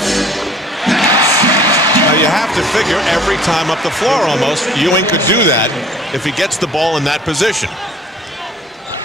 Now you have to figure every time up the floor almost, Ewing could do that if he gets the ball in that position.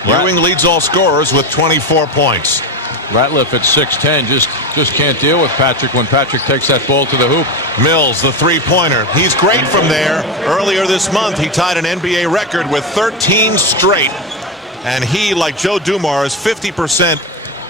Ewing leads all scorers with 24 points. Ratliff at 6'10", just can't deal with Patrick when Patrick takes that ball to the hoop. Mills, the three-pointer. He's great from there. Earlier this month, he tied an NBA record with 13 straight. And he, like Joe Dumars, 50%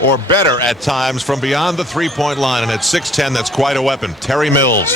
or better at times from beyond the three-point line. And at 6'10", that's quite a weapon. Terry Mills.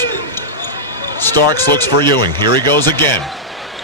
Starks looks for Ewing. Here he goes again.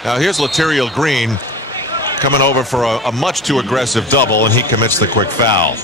Now here's Laterial Green coming over for a much too aggressive double, and he commits the quick foul.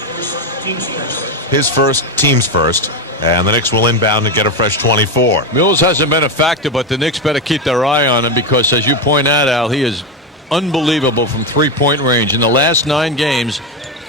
His first, team's first, and the Knicks will inbound and get a fresh 24. Mills hasn't been a factor, but the Knicks better keep their eye on him because, as you point out, Al, he is unbelievable from three-point range. In the last 9 games,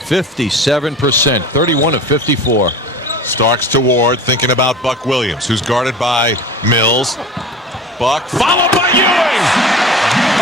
57%, 31 of 54. Starks to Ward, thinking about Buck Williams, who's guarded by Mills. Buck, followed by Ewing!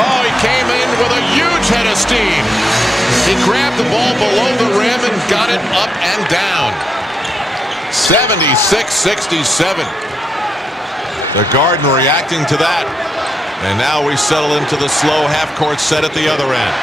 Oh, he came in with a huge head of steam. He grabbed the ball below the rim and got it up and down. 76-67. The Garden reacting to that. And now we settle into the slow half-court set at the other end.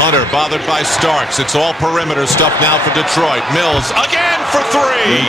Hunter bothered by Starks. It's all perimeter stuff now for Detroit. Mills again for three.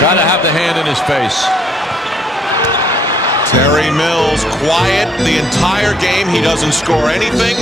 Gotta have the hand in his face. Terry Mills quiet the entire game. He doesn't score anything.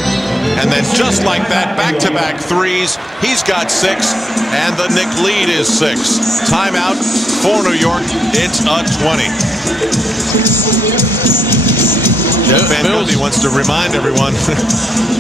And then just like that, back-to-back threes. He's got 6, and the Knick lead is 6. Timeout for New York. It's a 20. Jeff Van Gundy wants to remind everyone.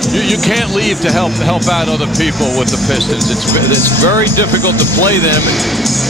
You can't leave to help out other people with the Pistons. It's very difficult to play them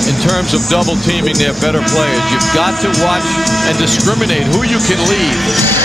in terms of double teaming their better players. You've got to watch and discriminate who you can leave.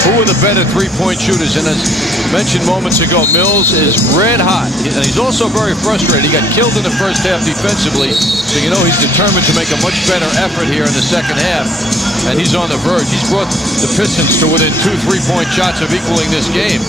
Who are the better three-point shooters? And as mentioned moments ago, Mills is red hot, and he's also very frustrated. He got killed in the first half defensively, so you know he's determined to make a much better effort here in the second half. And he's on the verge. He's brought the Pistons to within 2 3-point shots of equaling this game.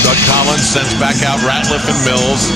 Doug Collins sends back out Ratliff and Mills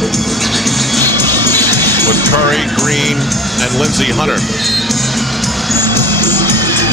with Curry, Green, and Lindsey Hunter.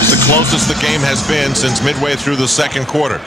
It's the closest the game has been since midway through the second quarter.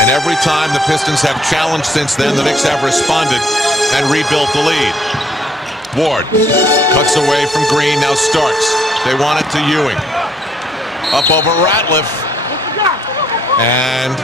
And every time the Pistons have challenged since then, the Knicks have responded and rebuilt the lead. Ward cuts away from Green, now Starks. They want it to Ewing. Up over Ratliff. And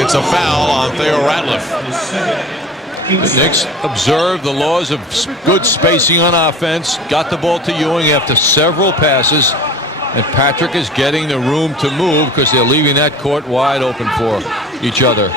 it's a foul on Theo Ratliff. The Knicks observed the laws of good spacing on offense, got the ball to Ewing after several passes, and Patrick is getting the room to move because they're leaving that court wide open for each other.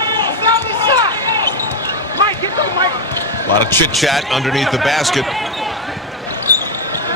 A lot of chit-chat underneath the basket.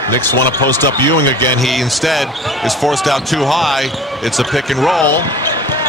Knicks want to post up Ewing again. He instead is forced out too high. It's a pick and roll.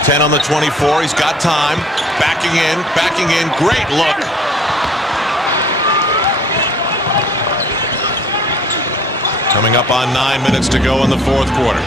10 on the 24. He's got time. Backing in. Great look. Coming up on 9 minutes to go in the fourth quarter.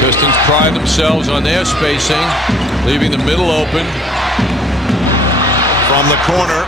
Pistons pride themselves on their spacing, leaving the middle open. From the corner.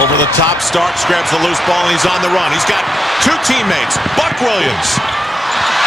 Over the top, Starks grabs the loose ball, and he's on the run. He's got 2 teammates. Buck Williams.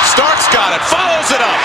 Starks got it, follows it up.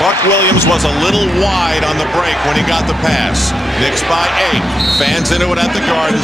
Buck Williams was a little wide on the break when he got the pass. Knicks by 8. Fans into it at the Garden.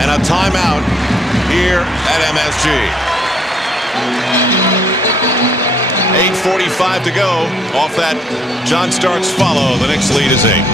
And a timeout here at MSG. 8:45 to go. Off that John Starks follow. The Knicks lead is 8.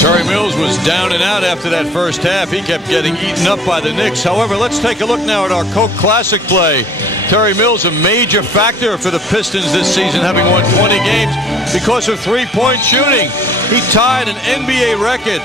Terry Mills was down and out after that first half. He kept getting eaten up by the Knicks. However, let's take a look now at our Coke Classic play. Terry Mills, a major factor for the Pistons this season, having won 20 games because of three-point shooting. He tied an NBA record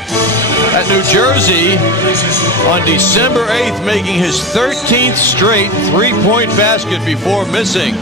at New Jersey on December 8th, making his 13th straight three-point basket before missing.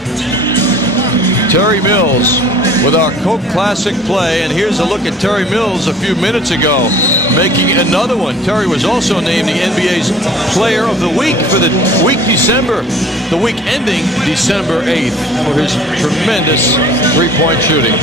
Terry Mills with our Coke Classic play, and here's a look at Terry Mills a few minutes ago making another one. Terry was also named the NBA's Player of the Week for the week ending December 8th for his tremendous three-point shooting.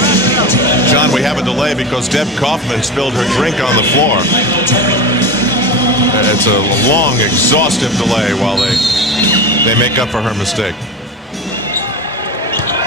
John, we have a delay because Deb Kaufman spilled her drink on the floor. It's a long, exhaustive delay while they make up for her mistake.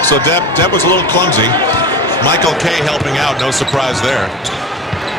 So Deb was a little clumsy. Michael Kay helping out, no surprise there.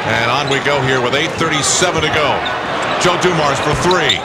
And on we go here with 8:37 to go. Joe Dumars for 3.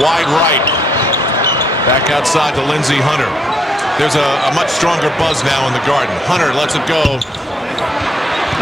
Wide right. Back outside to Lindsey Hunter. There's a much stronger buzz now in the Garden. Hunter lets it go.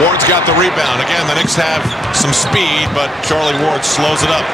Ward's got the rebound. Again, the Knicks have some speed, but Charlie Ward slows it up.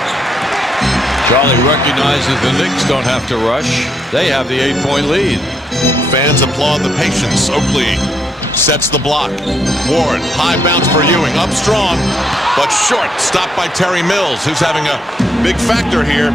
Charlie recognizes the Knicks don't have to rush. They have the 8-point lead. Fans applaud the patience. Oakley sets the block. Ward, high bounce for Ewing, up strong, but short, stopped by Terry Mills, who's having a big factor here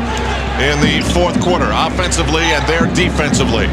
in the fourth quarter, offensively and there defensively.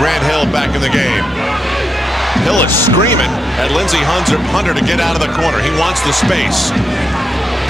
Grant Hill back in the game. Hill is screaming at Lindsey Hunter to get out of the corner. He wants the space.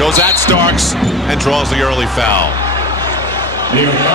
Goes at Starks and draws the early foul.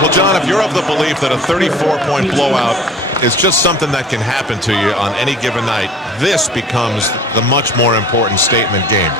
Well, John, if you're of the belief that a 34-point blowout is just something that can happen to you on any given night, this becomes the much more important statement game.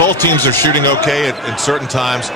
Both teams are shooting okay at certain times.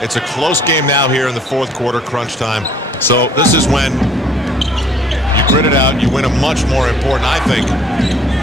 It's a close game now here in the fourth quarter, crunch time. So this is when you grit it out. You win a much more important, I think,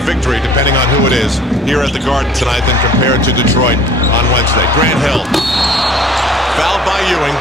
victory, depending on who it is, here at the Garden tonight than compared to Detroit on Wednesday. Grant Hill, fouled by Ewing.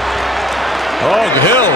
Oh, Hill,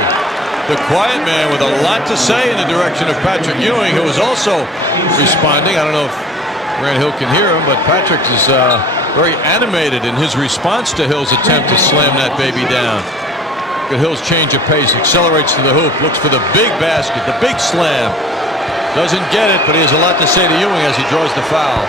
the quiet man with a lot to say in the direction of Patrick Ewing, who is also responding. I don't know if Grant Hill can hear him, but Patrick is very animated in his response to Hill's attempt to slam that baby down. Good Hill's change of pace, accelerates to the hoop, looks for the big basket, the big slam. Doesn't get it, but he has a lot to say to Ewing as he draws the foul.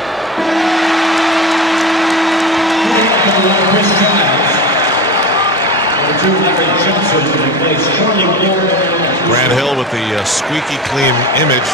Grant Hill with the squeaky clean image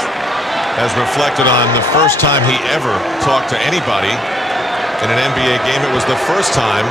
as reflected on the first time he ever talked to anybody in an NBA game. It was the first time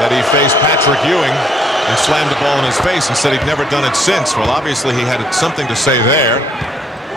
that he faced Patrick Ewing and slammed the ball in his face and said he'd never done it since. Well, obviously he had something to say there.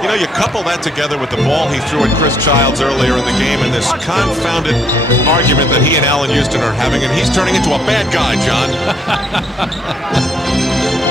You know, you couple that together with the ball he threw at Chris Childs earlier in the game and this confounded argument that he and Allen Houston are having, and he's turning into a bad guy, John.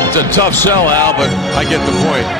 It's a tough sell, Al, but I get the point.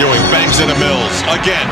Ewing bangs into Mills again.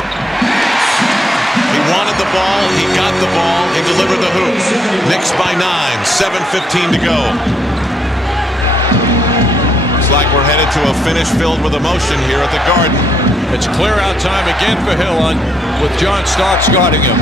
He wanted the ball, he got the ball, he delivered the hoop. Knicks by 9, 7:15 to go. Looks like we're headed to a finish filled with emotion here at the Garden. It's clear out time again for Hill with John Starks guarding him.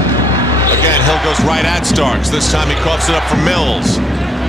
Again, Hill goes right at Starks. This time he coughs it up for Mills.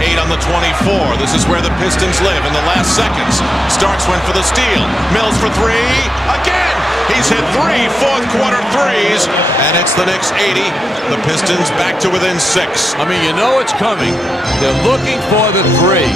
8 on the 24. This is where the Pistons live in the last seconds. Starks went for the steal. Mills for three. Again! He's hit 3 fourth quarter threes. And it's the Knicks 80. The Pistons back to within 6. I mean, you know it's coming. They're looking for the 3.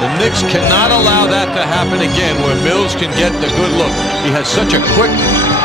The Knicks cannot allow that to happen again where Mills can get the good look. He has such a quick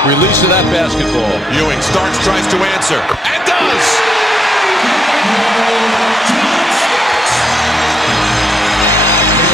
release of that basketball. Ewing, Starks tries to answer. And does!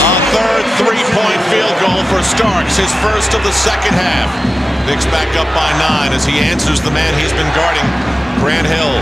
A third three-point field goal for Starks, his first of the second half. Knicks back up by 9 as he answers the man he's been guarding, Grant Hill.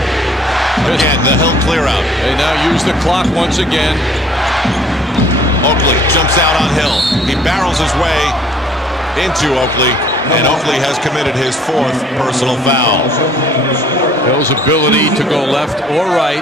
Again, the Hill clear out. They now use the clock once again. Oakley jumps out on Hill. He barrels his way into Oakley, and Oakley has committed his 4th personal foul. Hill's ability to go left or right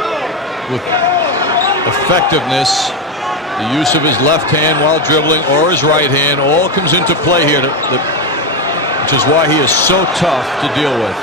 with effectiveness, the use of his left hand while dribbling or his right hand, all comes into play here, which is why he is so tough to deal with.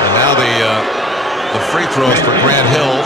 And now the free throws for Grant Hill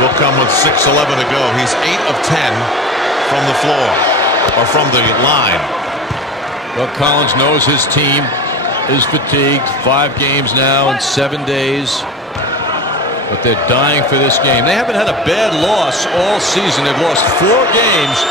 will come with 6:11 to go. He's 8 of 10 from the floor, or from the line. Well, Collins knows his team is fatigued. 5 games now in 7 days. But they're dying for this game. They haven't had a bad loss all season. They've lost 4 games,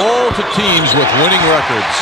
all to teams with winning records.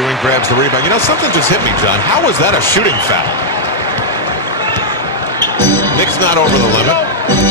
Ewing grabs the rebound. You know, something just hit me, John. How was that a shooting foul? Knicks not over the limit.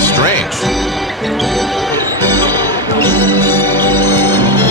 Strange.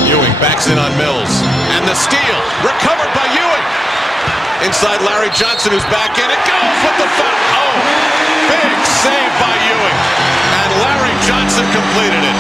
Ewing backs in on Mills. And the steal. Recovered by Ewing. Inside Larry Johnson, who's back in. It goes with the foul. Oh, big save by Ewing. And Larry Johnson completed it.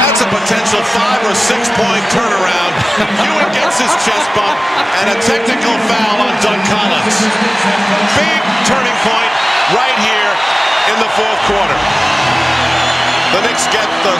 That's a potential 5 or 6 point turnaround. Ewing gets his chest bump and a technical foul on Doug Collins. Big turning point right here in the fourth quarter. The Knicks get the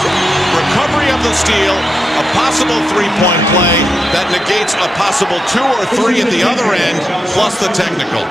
recovery of the steal, a possible 3-point play that negates a possible 2 or 3 at the other end, plus the technical.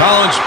Collins,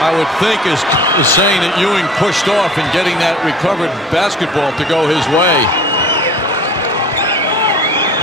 I would think, is saying that Ewing pushed off in getting that recovered basketball to go his way.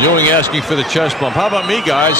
Ewing asking for the chest bump. How about me, guys?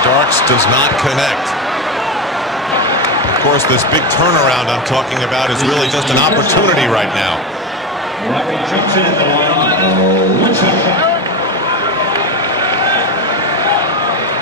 Starks does not connect. Of course, this big turnaround I'm talking about is really just an opportunity right now.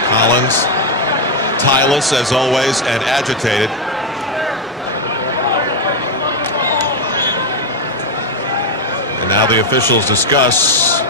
Collins, tireless as always and agitated. And now the officials discuss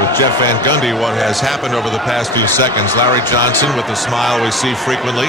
with Jeff Van Gundy what has happened over the past few seconds. Larry Johnson, with the smile we see frequently,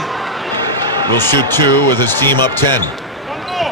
will shoot 2 with his team up 10.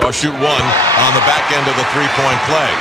Or shoot 1 on the back end of the three-point play.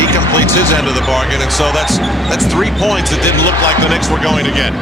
He completes his end of the bargain, and so that's 3 points it didn't look like the Knicks were going to get.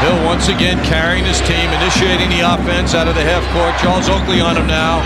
Hill once again carrying his team, initiating the offense out of the half court. Charles Oakley on him now.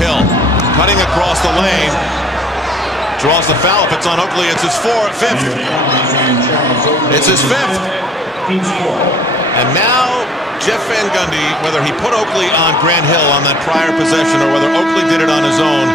Hill cutting across the lane. Draws the foul. If it's on Oakley, it's his 5th. It's his 5th. And now Jeff Van Gundy, whether he put Oakley on Grant Hill on that prior possession or whether Oakley did it on his own,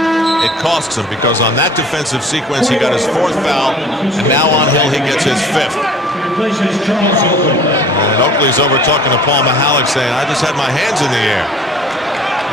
it costs him, because on that defensive sequence he got his 4th foul, and now on Hill he gets his 5th. And Oakley's over talking to Paul Mahalik saying, I just had my hands in the air.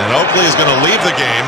And Oakley is going to leave the game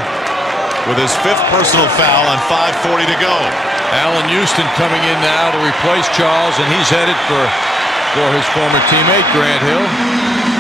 with his 5th personal foul on 5:40 to go. Allen Houston coming in now to replace Charles, and he's headed for his former teammate Grant Hill.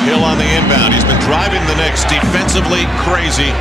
Hill on the inbound. He's been driving the Knicks defensively crazy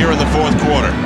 here in the 4th quarter.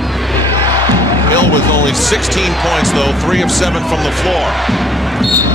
Hill with only 16 points, though, 3 of 7 from the floor.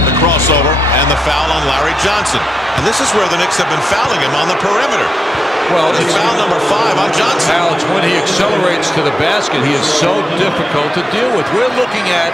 The crossover and the foul on Larry Johnson. And this is where the Knicks have been fouling him on the perimeter. Well, it's foul number 5 on Johnson. Al, it's when he accelerates to the basket. He is so difficult to deal with. We're looking at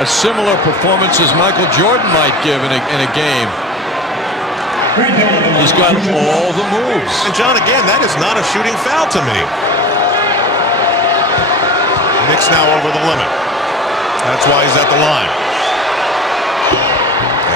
a similar performance as Michael Jordan might give in a game. He's got all the moves. And John, again, that is not a shooting foul to me. Knicks now over the limit. That's why he's at the line.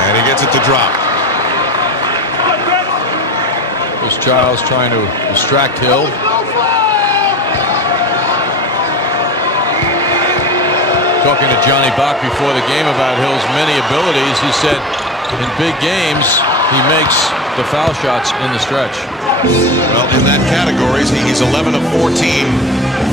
And he gets it to drop. There's Giles trying to distract Hill. Talking to Johnny Bach before the game about Hill's many abilities, he said in big games he makes the foul shots in the stretch. Well, in that category, he's 11 of 14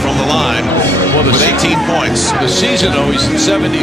from the line with 18 points. The season, though, he's 73%.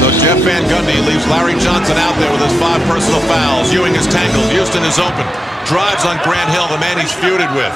So Jeff Van Gundy leaves Larry Johnson out there with his 5 personal fouls. Ewing is tangled. Houston is open. Drives on Grant Hill, the man he's feuded with.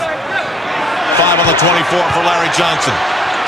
5 on the 24 for Larry Johnson.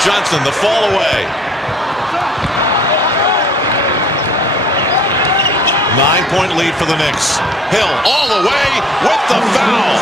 Johnson, the fall away. 9-point lead for the Knicks. Hill all the way with the foul.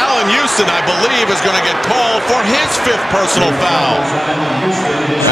Allen Houston, I believe, is going to get called for his 5th personal foul.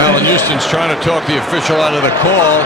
Allen Houston's trying to talk the official out of the call.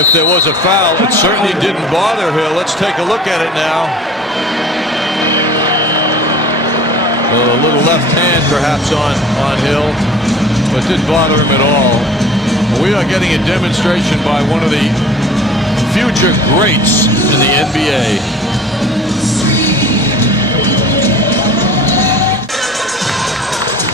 If there was a foul, it certainly didn't bother Hill. Let's take a look at it now. A little left hand perhaps on Hill, but didn't bother him at all. We are getting a demonstration by one of the future greats in the NBA.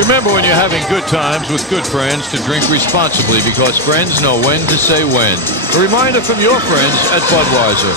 Remember, when you're having good times with good friends, to drink responsibly, because friends know when to say when. A reminder from your friends at Budweiser.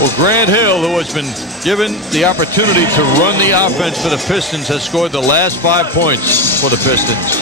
Well, Grant Hill, who has been given the opportunity to run the offense for the Pistons, has scored the last 5 points for the Pistons.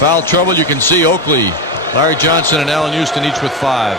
Foul trouble, you can see Oakley, Larry Johnson, and Allen Houston each with 5.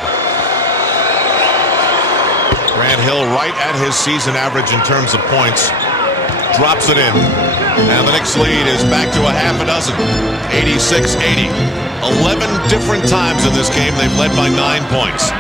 Grant Hill right at his season average in terms of points. Drops it in. And the Knicks lead is back to a half a dozen. 86-80. 11 different times in this game they've led by 9 points.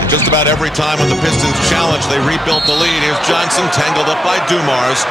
And just about every time when the Pistons challenged, they rebuilt the lead. Here's Johnson tangled up by Dumars.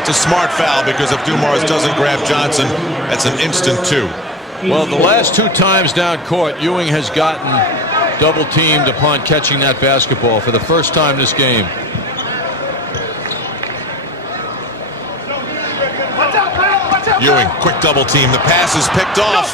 It's a smart foul, because if Dumars doesn't grab Johnson, that's an instant 2. Well, the last 2 times down court, Ewing has gotten double teamed upon catching that basketball for the first time this game. Ewing, quick double team. The pass is picked off.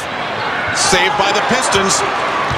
Saved by the Pistons.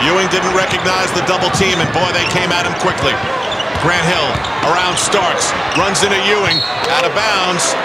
Ewing didn't recognize the double team, and boy, they came at him quickly. Grant Hill around Starks. Runs into Ewing. Out of bounds.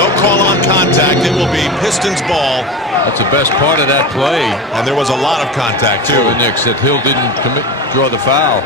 No call on contact. It will be Pistons ball. That's the best part of that play. And there was a lot of contact, too. The Knicks, that Hill didn't draw the foul.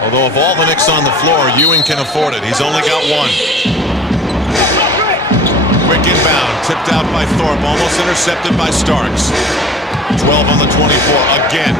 Although of all the Knicks on the floor, Ewing can afford it. He's only got one. Quick inbound, tipped out by Thorpe, almost intercepted by Starks. 12 on the 24 again.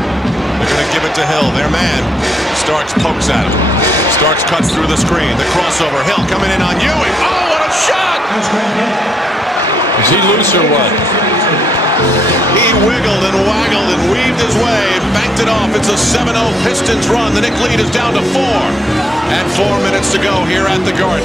They're going to give it to Hill, their man. Starks pokes at him. Starks cuts through the screen. The crossover. Hill coming in on Ewing. Oh, what a shot! Is he loose or what? He wiggled and waggled and weaved his way, banked it off. It's a 7-0 Pistons run. The Knicks lead is down to 4. And 4 minutes to go here at the Garden.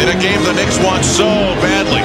In a game the Knicks want so badly.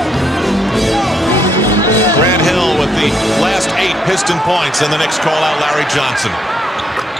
Grant Hill with the last 8 Piston points, and the Knicks call out Larry Johnson.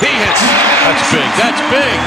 He hits. That's big. That's big.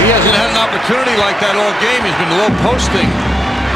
He hasn't had an opportunity like that all game. He's been low posting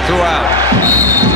throughout.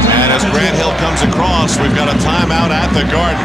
And as Grant Hill comes across, we've got a timeout at the Garden.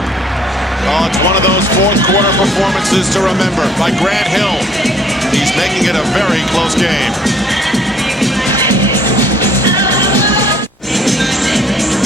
Oh, it's one of those fourth quarter performances to remember by Grant Hill. He's making it a very close game.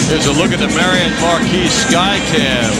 Here's a look at the Marriott Marquis Sky Cam.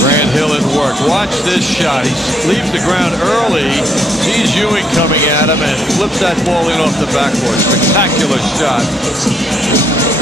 Grant Hill at work. Watch this shot. He leaves the ground early, sees Ewing coming at him, and flips that ball in off the backboard. Spectacular shot.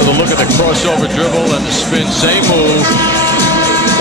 With a look at the crossover dribble and the spin. Same move.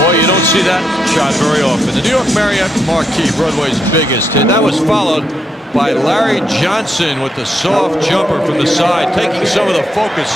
Boy, you don't see that shot very often. The New York Marriott Marquis, Broadway's biggest hit. That was followed by Larry Johnson with the soft jumper from the side, taking some of the focus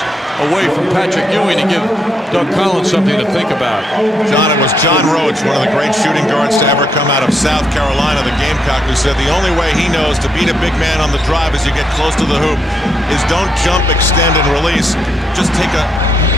away from Patrick Ewing to give Doug Collins something to think about. John, it was John Roach, one of the great shooting guards to ever come out of South Carolina, the Gamecock, who said the only way he knows to beat a big man on the drive as you get close to the hoop is don't jump, extend, and release. Just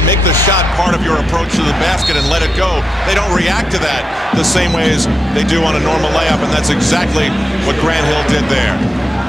make the shot part of your approach to the basket and let it go. They don't react to that the same way as they do on a normal layup, and that's exactly what Grant Hill did there.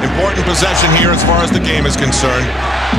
Important possession here as far as the game is concerned,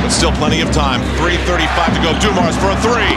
but still plenty of time. 3:35 to go. Dumars for a 3.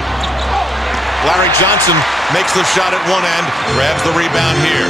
Larry Johnson makes the shot at one end, grabs the rebound here.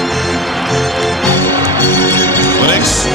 The Knicks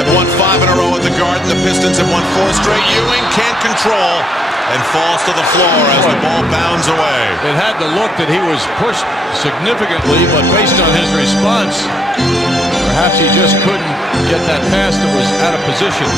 have won 5 in a row at the Garden. The Pistons have won 4 straight. Ewing can't control and falls to the floor as the ball bounds away. It had the look that he was pushed significantly, but based on his response, perhaps he just couldn't get that pass that was out of position.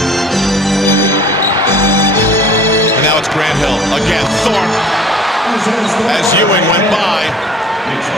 And now it's Grant Hill. Again, Thorpe. As Ewing went by.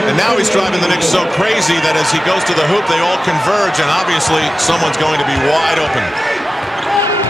And now he's driving the Knicks so crazy that as he goes to the hoop, they all converge, and obviously someone's going to be wide open.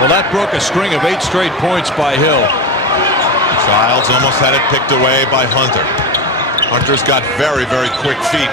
Well, that broke a string of 8 straight points by Hill. Childs almost had it picked away by Hunter. Hunter's got very, very quick feet.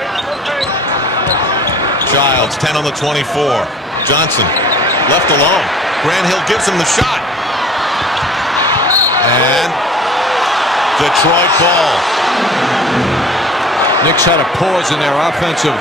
Childs, 10 on the 24. Johnson, left alone. Grant Hill gives him the shot. And Detroit ball. Knicks had a pause in their offensive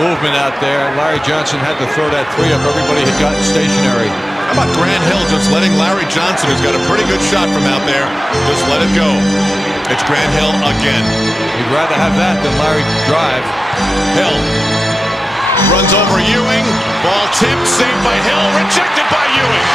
movement out there. Larry Johnson had to throw that 3 up. Everybody had gotten stationary. How about Grant Hill just letting Larry Johnson, who's got a pretty good shot from out there, just let it go. It's Grant Hill again. You'd rather have that than Larry drive. Hill runs over Ewing. Ball tipped, saved by Hill, rejected by Ewing.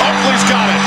Oakley's got it.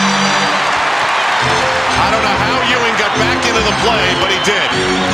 I don't know how Ewing got back into the play, but he did.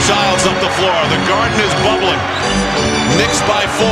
Childs up the floor. The Garden is bubbling. Knicks by 4.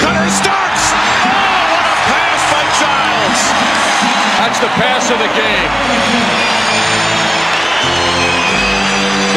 Cutter Starks. Oh, what a pass by Childs. That's the pass of the game.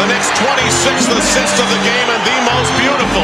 The Knicks' 26th assist of the game and the most beautiful.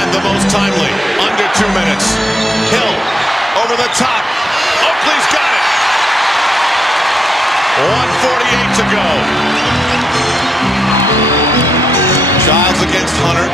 And the most timely. Under 2 minutes. Hill over the top. Oakley's got it. 1:48 to go. Childs against Hunter.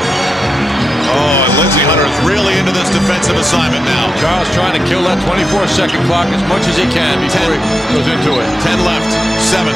Oh, and Lindsey Hunter is really into this defensive assignment now. Charles trying to kill that 24-second clock as much as he can before he goes into it. 10 left. 7.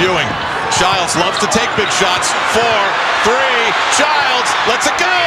Ewing. Childs loves to take big shots. 4, 3. Childs lets it go.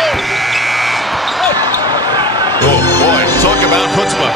Oh, boy. Talk about chutzpah.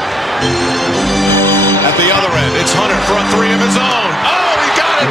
At the other end, it's Hunter for a 3 of his own. Oh, he got it.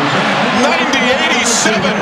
90-87.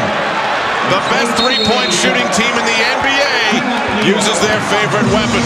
The best three-point shooting team in the NBA uses their favorite weapon.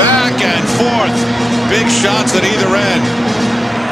Back and fourth. Big shots at either end.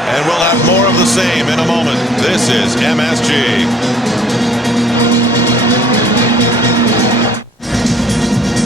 And we'll have more of the same in a moment. This is MSG.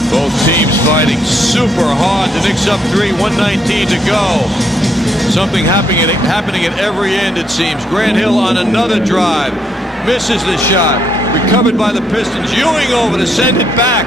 Both teams fighting super hard. The Knicks up 3, 1:19 to go. Something happening at every end, it seems. Grant Hill on another drive. Misses the shot. Recovered by the Pistons. Ewing over to send it back.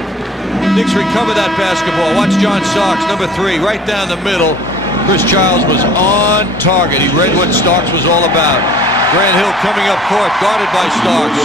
Knicks recover that basketball. Watch John Starks, number 3, right down the middle. Chris Childs was on target. He read what Starks was all about. Grant Hill coming up court, guarded by Starks.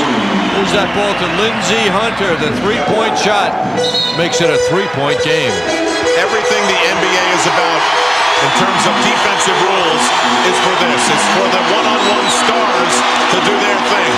Moves that ball to Lindsey Hunter. The three-point shot makes it a three-point game. Everything the NBA is about in terms of defensive rules is for this. It's for the one-on-one stars to do their thing.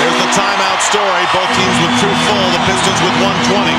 Here's the timeout story. Both teams with 2 full. The Pistons with 1:20.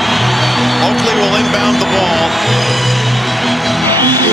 Oakley will inbound the ball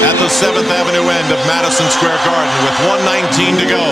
at the 7th Avenue end of Madison Square Garden with 1:19 to go.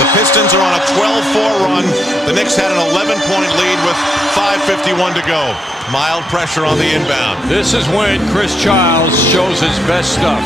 The Pistons are on a 12-4 run. The Knicks had an 11-point lead with 5:51 to go. Mild pressure on the inbound. This is when Chris Childs shows his best stuff.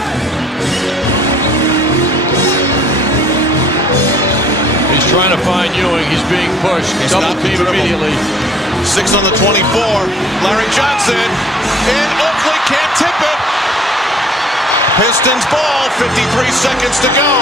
He's trying to find Ewing. He's being pushed. Double team immediately. 6 on the 24. Larry Johnson. And Oakley can't tip it. Pistons ball, 53 seconds to go.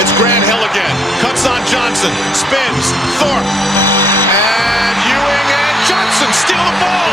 It's Grant Hill again. Cuts on Johnson. Spins. Thorpe. And Ewing and Johnson steal the ball.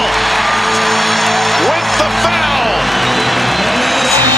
With the foul.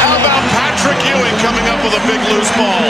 How about Patrick Ewing coming up with a big loose ball?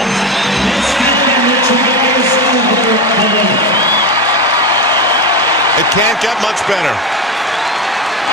It can't get much better.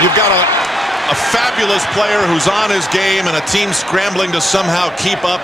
You've got a fabulous player who's on his game and a team scrambling to somehow keep up,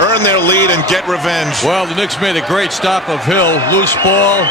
earn their lead, and get revenge. Well, the Knicks made a great stop of Hill. Loose ball.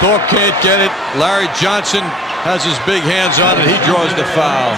Thorpe can't get it. Larry Johnson has his big hands on it. He draws the foul.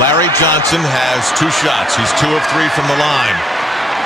Larry Johnson has 2 shots. He's 2 of 3 from the line.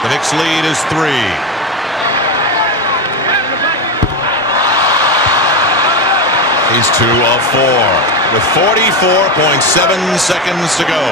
The Knicks lead is 3. He's 2 of 4 with 44.7 seconds to go.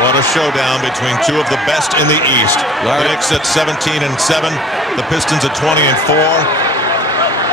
What a showdown between 2 of the best in the East. The Knicks at 17-7, the Pistons at 20-4.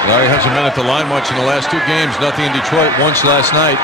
Larry hasn't been at the line much in the last 2 games. Nothing in Detroit, once last night.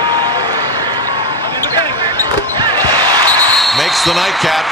Makes the nightcap.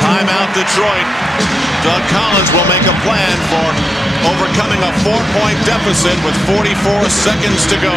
Timeout Detroit. Doug Collins will make a plan for overcoming a 4-point deficit with 44 seconds to go.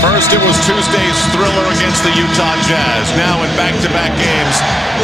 First, it was Tuesday's thriller against the Utah Jazz. Now in back-to-back games,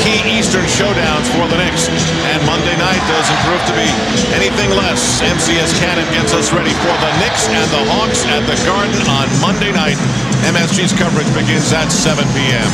key Eastern showdowns for the Knicks. And Monday night doesn't prove to be anything less. MCS Cannon gets us ready for the Knicks and the Hawks at the Garden on Monday night. MSG's coverage begins at 7 p.m.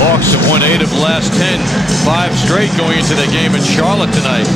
Hawks have won 8 of the last 10. 5 straight going into the game in Charlotte tonight.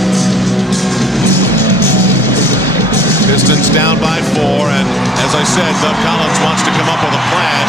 Pistons down by 4, and as I said, Doug Collins wants to come up with a plan.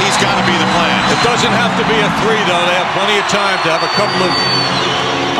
He's got to be the plan. It doesn't have to be a 3, though. They have plenty of time to have a couple of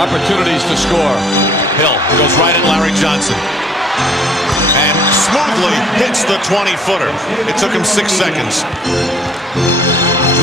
opportunities to score. Hill goes right at Larry Johnson and smoothly hits the 20-footer. It took him 6 seconds.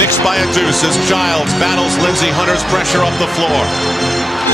Knicks by a deuce as Childs battles Lindsey Hunter's pressure up the floor.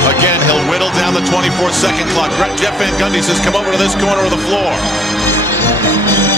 Again, he'll whittle down the 24-second clock. Jeff Van Gundy says, come over to this corner of the floor.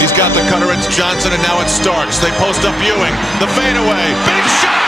He's got the cutter. It's Johnson, and now it's Starks. They post up Ewing. The fadeaway. Big shot!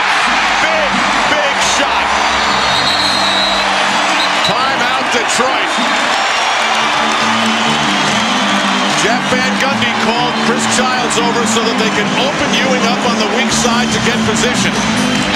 Big shot! Timeout Detroit. Jeff Van Gundy called Chris Childs over so that they can open Ewing up on the weak side to get position.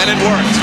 And it worked.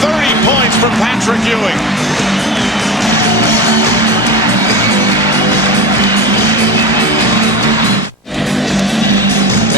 30 points for Patrick Ewing.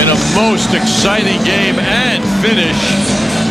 In a most exciting game and finish,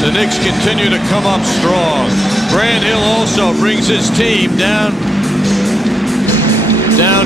the Knicks continue to come up strong. Grant Hill also brings his team down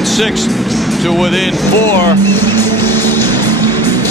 6 to within 4.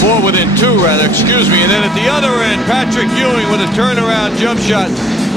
4 within 2, rather, excuse me. And then at the other end, Patrick Ewing with a turnaround jump shot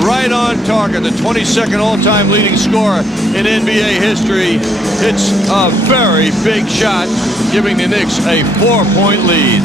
right on target. The 22nd all-time leading scorer in NBA history. It's a very big shot, giving the Knicks a 4-point lead.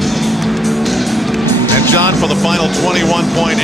And John, for the final 21.8,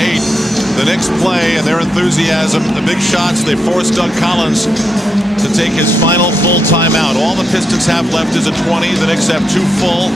the Knicks play and their enthusiasm, the big shots, they forced Doug Collins to take his final full timeout. All the Pistons have left is a 20. The Knicks have 2 full.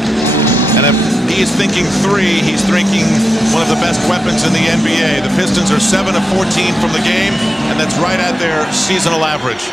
And if he is thinking 3, he's thinking one of the best weapons in the NBA. The Pistons are 7 of 14 from the game, and that's right at their seasonal average.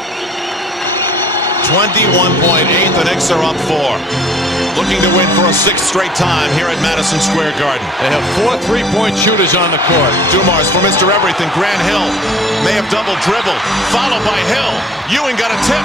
21.8, the Knicks are up 4. Looking to win for a 6th straight time here at Madison Square Garden. They have 4 3-point shooters on the court. Dumars for Mr. Everything. Grant Hill may have double dribbled, followed by Hill. Ewing got a tip,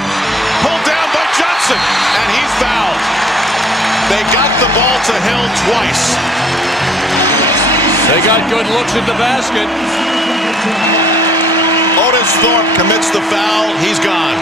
pulled down by Johnson, and he's fouled. They got the ball to Hill twice. They got good looks at the basket. Otis Thorpe commits the foul. He's gone.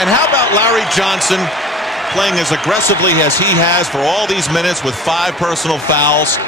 And how about Larry Johnson playing as aggressively as he has for all these minutes with 5 personal fouls,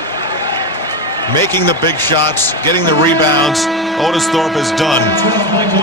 making the big shots, getting the rebounds. Otis Thorpe is done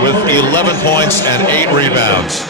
with 11 points and 8 rebounds.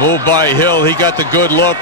Moved by Hill. He got the good look.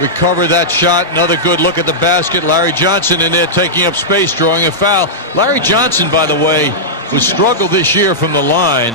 Recovered that shot. Another good look at the basket. Larry Johnson in there taking up space, drawing a foul. Larry Johnson, by the way, who struggled this year from the line,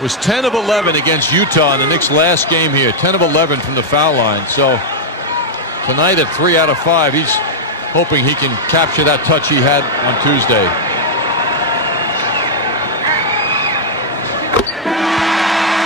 was 10 of 11 against Utah in the Knicks' last game here. 10 of 11 from the foul line. So tonight at 3 out of 5, he's hoping he can capture that touch he had on Tuesday.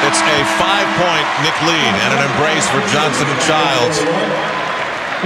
It's a 5-point Knick lead and an embrace for Johnson and Childs.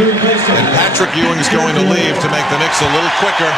And Patrick Ewing's going to leave to make the Knicks a little quicker.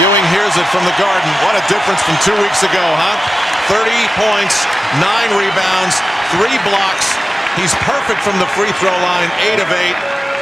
Ewing hears it from the Garden. What a difference from 2 weeks ago, huh? 30 points, 9 rebounds, 3 blocks. He's perfect from the free throw line, 8 of 8,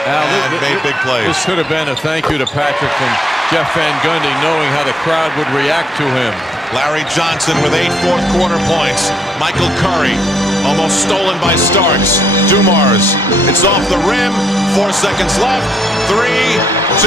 and made big plays. This could have been a thank you to Patrick from Jeff Van Gundy, knowing how the crowd would react to him. Larry Johnson with 8 fourth-quarter points. Michael Curry almost stolen by Starks. Dumars, it's off the rim. 4 seconds left. 3, 2,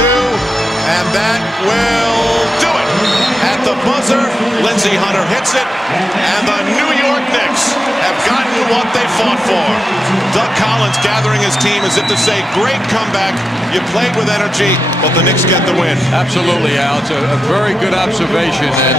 and that will do it. At the buzzer, Lindsey Hunter hits it, and the New York Knicks have gotten what they fought for. Doug Collins gathering his team as if to say, great comeback. You played with energy, but the Knicks get the win. Absolutely, Al. It's a very good observation, and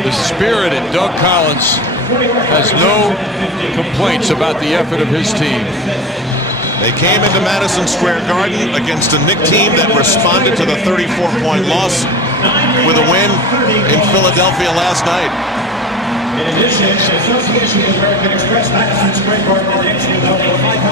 the spirit in Doug Collins has no complaints about the effort of his team. They came into Madison Square Garden against a Knick team that responded to the 34-point loss with a win in Philadelphia last night.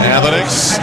And the Knicks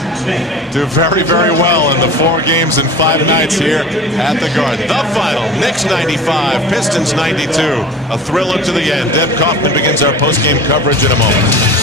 do very, very well in the 4 games in 5 nights here at the Garden. The final, Knicks 95, Pistons 92. A thriller to the end. Deb Kaufman begins our post-game coverage in a moment.